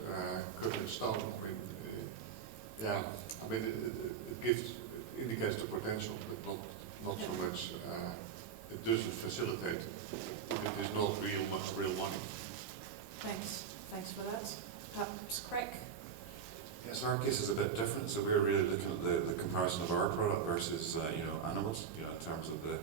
cut in stone, I mean, yeah, I mean, it indicates the potential, but not so much, it doesn't facilitate. It is not real money. Thanks for that. Perhaps Craig? Yes, our case is a bit different. So we're really looking at the comparison of our product versus animals, in terms of the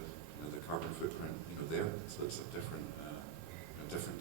carbon footprint, there. So it's a different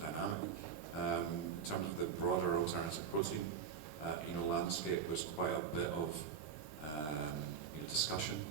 dynamic. In terms of the broader alternative protein, landscape, was quite a bit of discussion,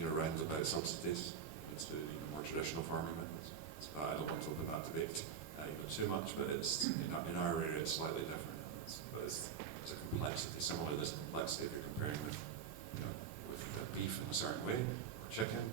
around about subsidies to more traditional farming methods. So I don't want to open that debate too much, but it's in our area it's slightly different. But it's a complexity. Similarly, there's a complexity if you're comparing with beef in a certain way, or chicken,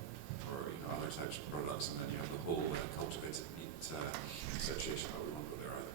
or other types of products, and then you have the whole cultivated meat situation. But we won't go there either.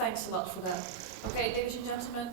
Thanks a lot for that. Okay, ladies and gentlemen,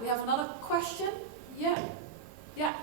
we have another question. Yeah. Yeah,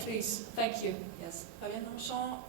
please. Thank you. Yes, Fabienne Longchamp,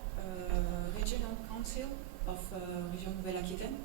Regional Council of Region Nouvelle-Aquitaine.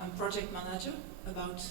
I'm project manager about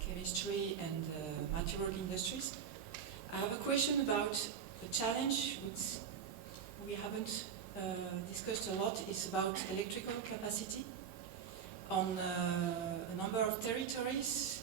chemistry and material industries. I have a question about the challenge which we haven't discussed a lot, is about electrical capacity. On a number of territories,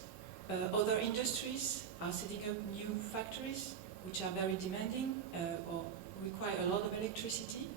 other industries are setting up new factories which are very demanding or require a lot of electricity,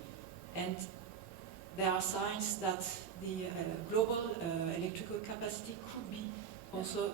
and there are signs that the global electrical capacity could be also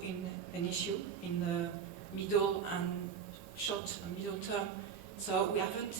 an issue in the middle and short and middle term. So we haven't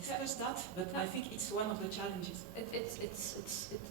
discussed that, but I think it's one of the challenges.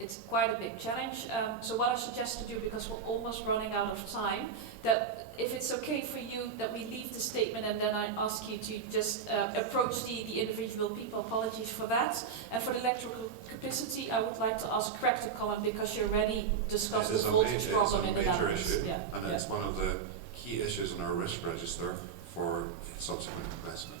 It's quite a big challenge. So what I suggest to do, because we're almost running out of time, that if it's okay for you that we leave the statement and then I ask you to just approach the individual people. Apologies for that. And for the electrical capacity, I would like to ask Craig to comment because you already discussed the voltage problem in the Netherlands. It's a major issue, Yeah. and it's one of the key issues in our risk register for subsequent investment.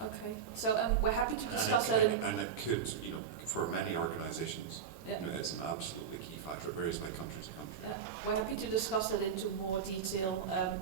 Okay. So we're happy to discuss that. And it could, you know, for many organizations, Yeah. you know, it's an absolutely key factor. It varies by country to country. We're happy to discuss that into more detail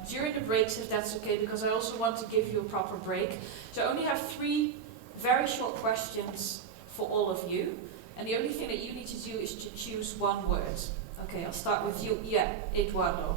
during the breaks, if that's okay, because I also want to give you a proper break. So I only have 3 very short questions for all of you, and the only thing that you need to do is to choose one word. Okay, I'll start with you. Yeah, Eduardo.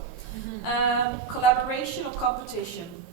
Collaboration or competition?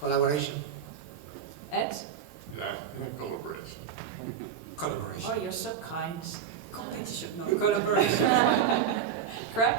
Collaboration. Ed? Yeah, collaboration. Collaboration. Oh, you're so kind. Competition, no, collaboration. Craig?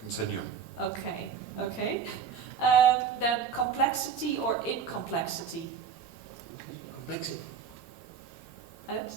Continuum. Okay, okay. Then complexity or incomplexity? Complexity. Ed?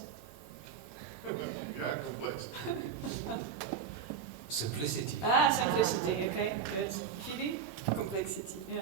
Yeah, complex. Simplicity. Simplicity, okay, good. Judy? Complexity. Yeah.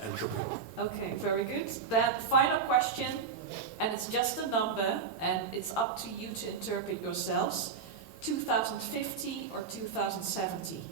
Entropy. Okay, very good. Then final question, and it's just a number, and it's up to you to interpret yourselves. 2050 or 2070?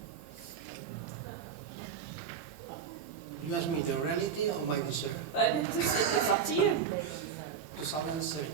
You ask me the reality or my desire? It's up to you. 2070.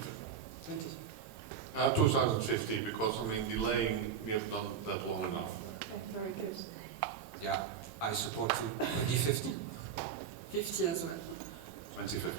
2050, because I mean delaying, we have done that long enough. Okay, very good. Yeah, I support 2050. 50 as well. 2050.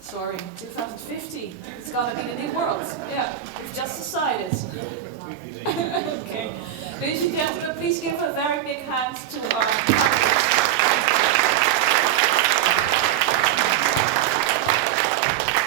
Sorry, 2050. It's gonna be the new world. Yeah, we've just decided. Okay. Ladies and gentlemen, please give a very big hand to our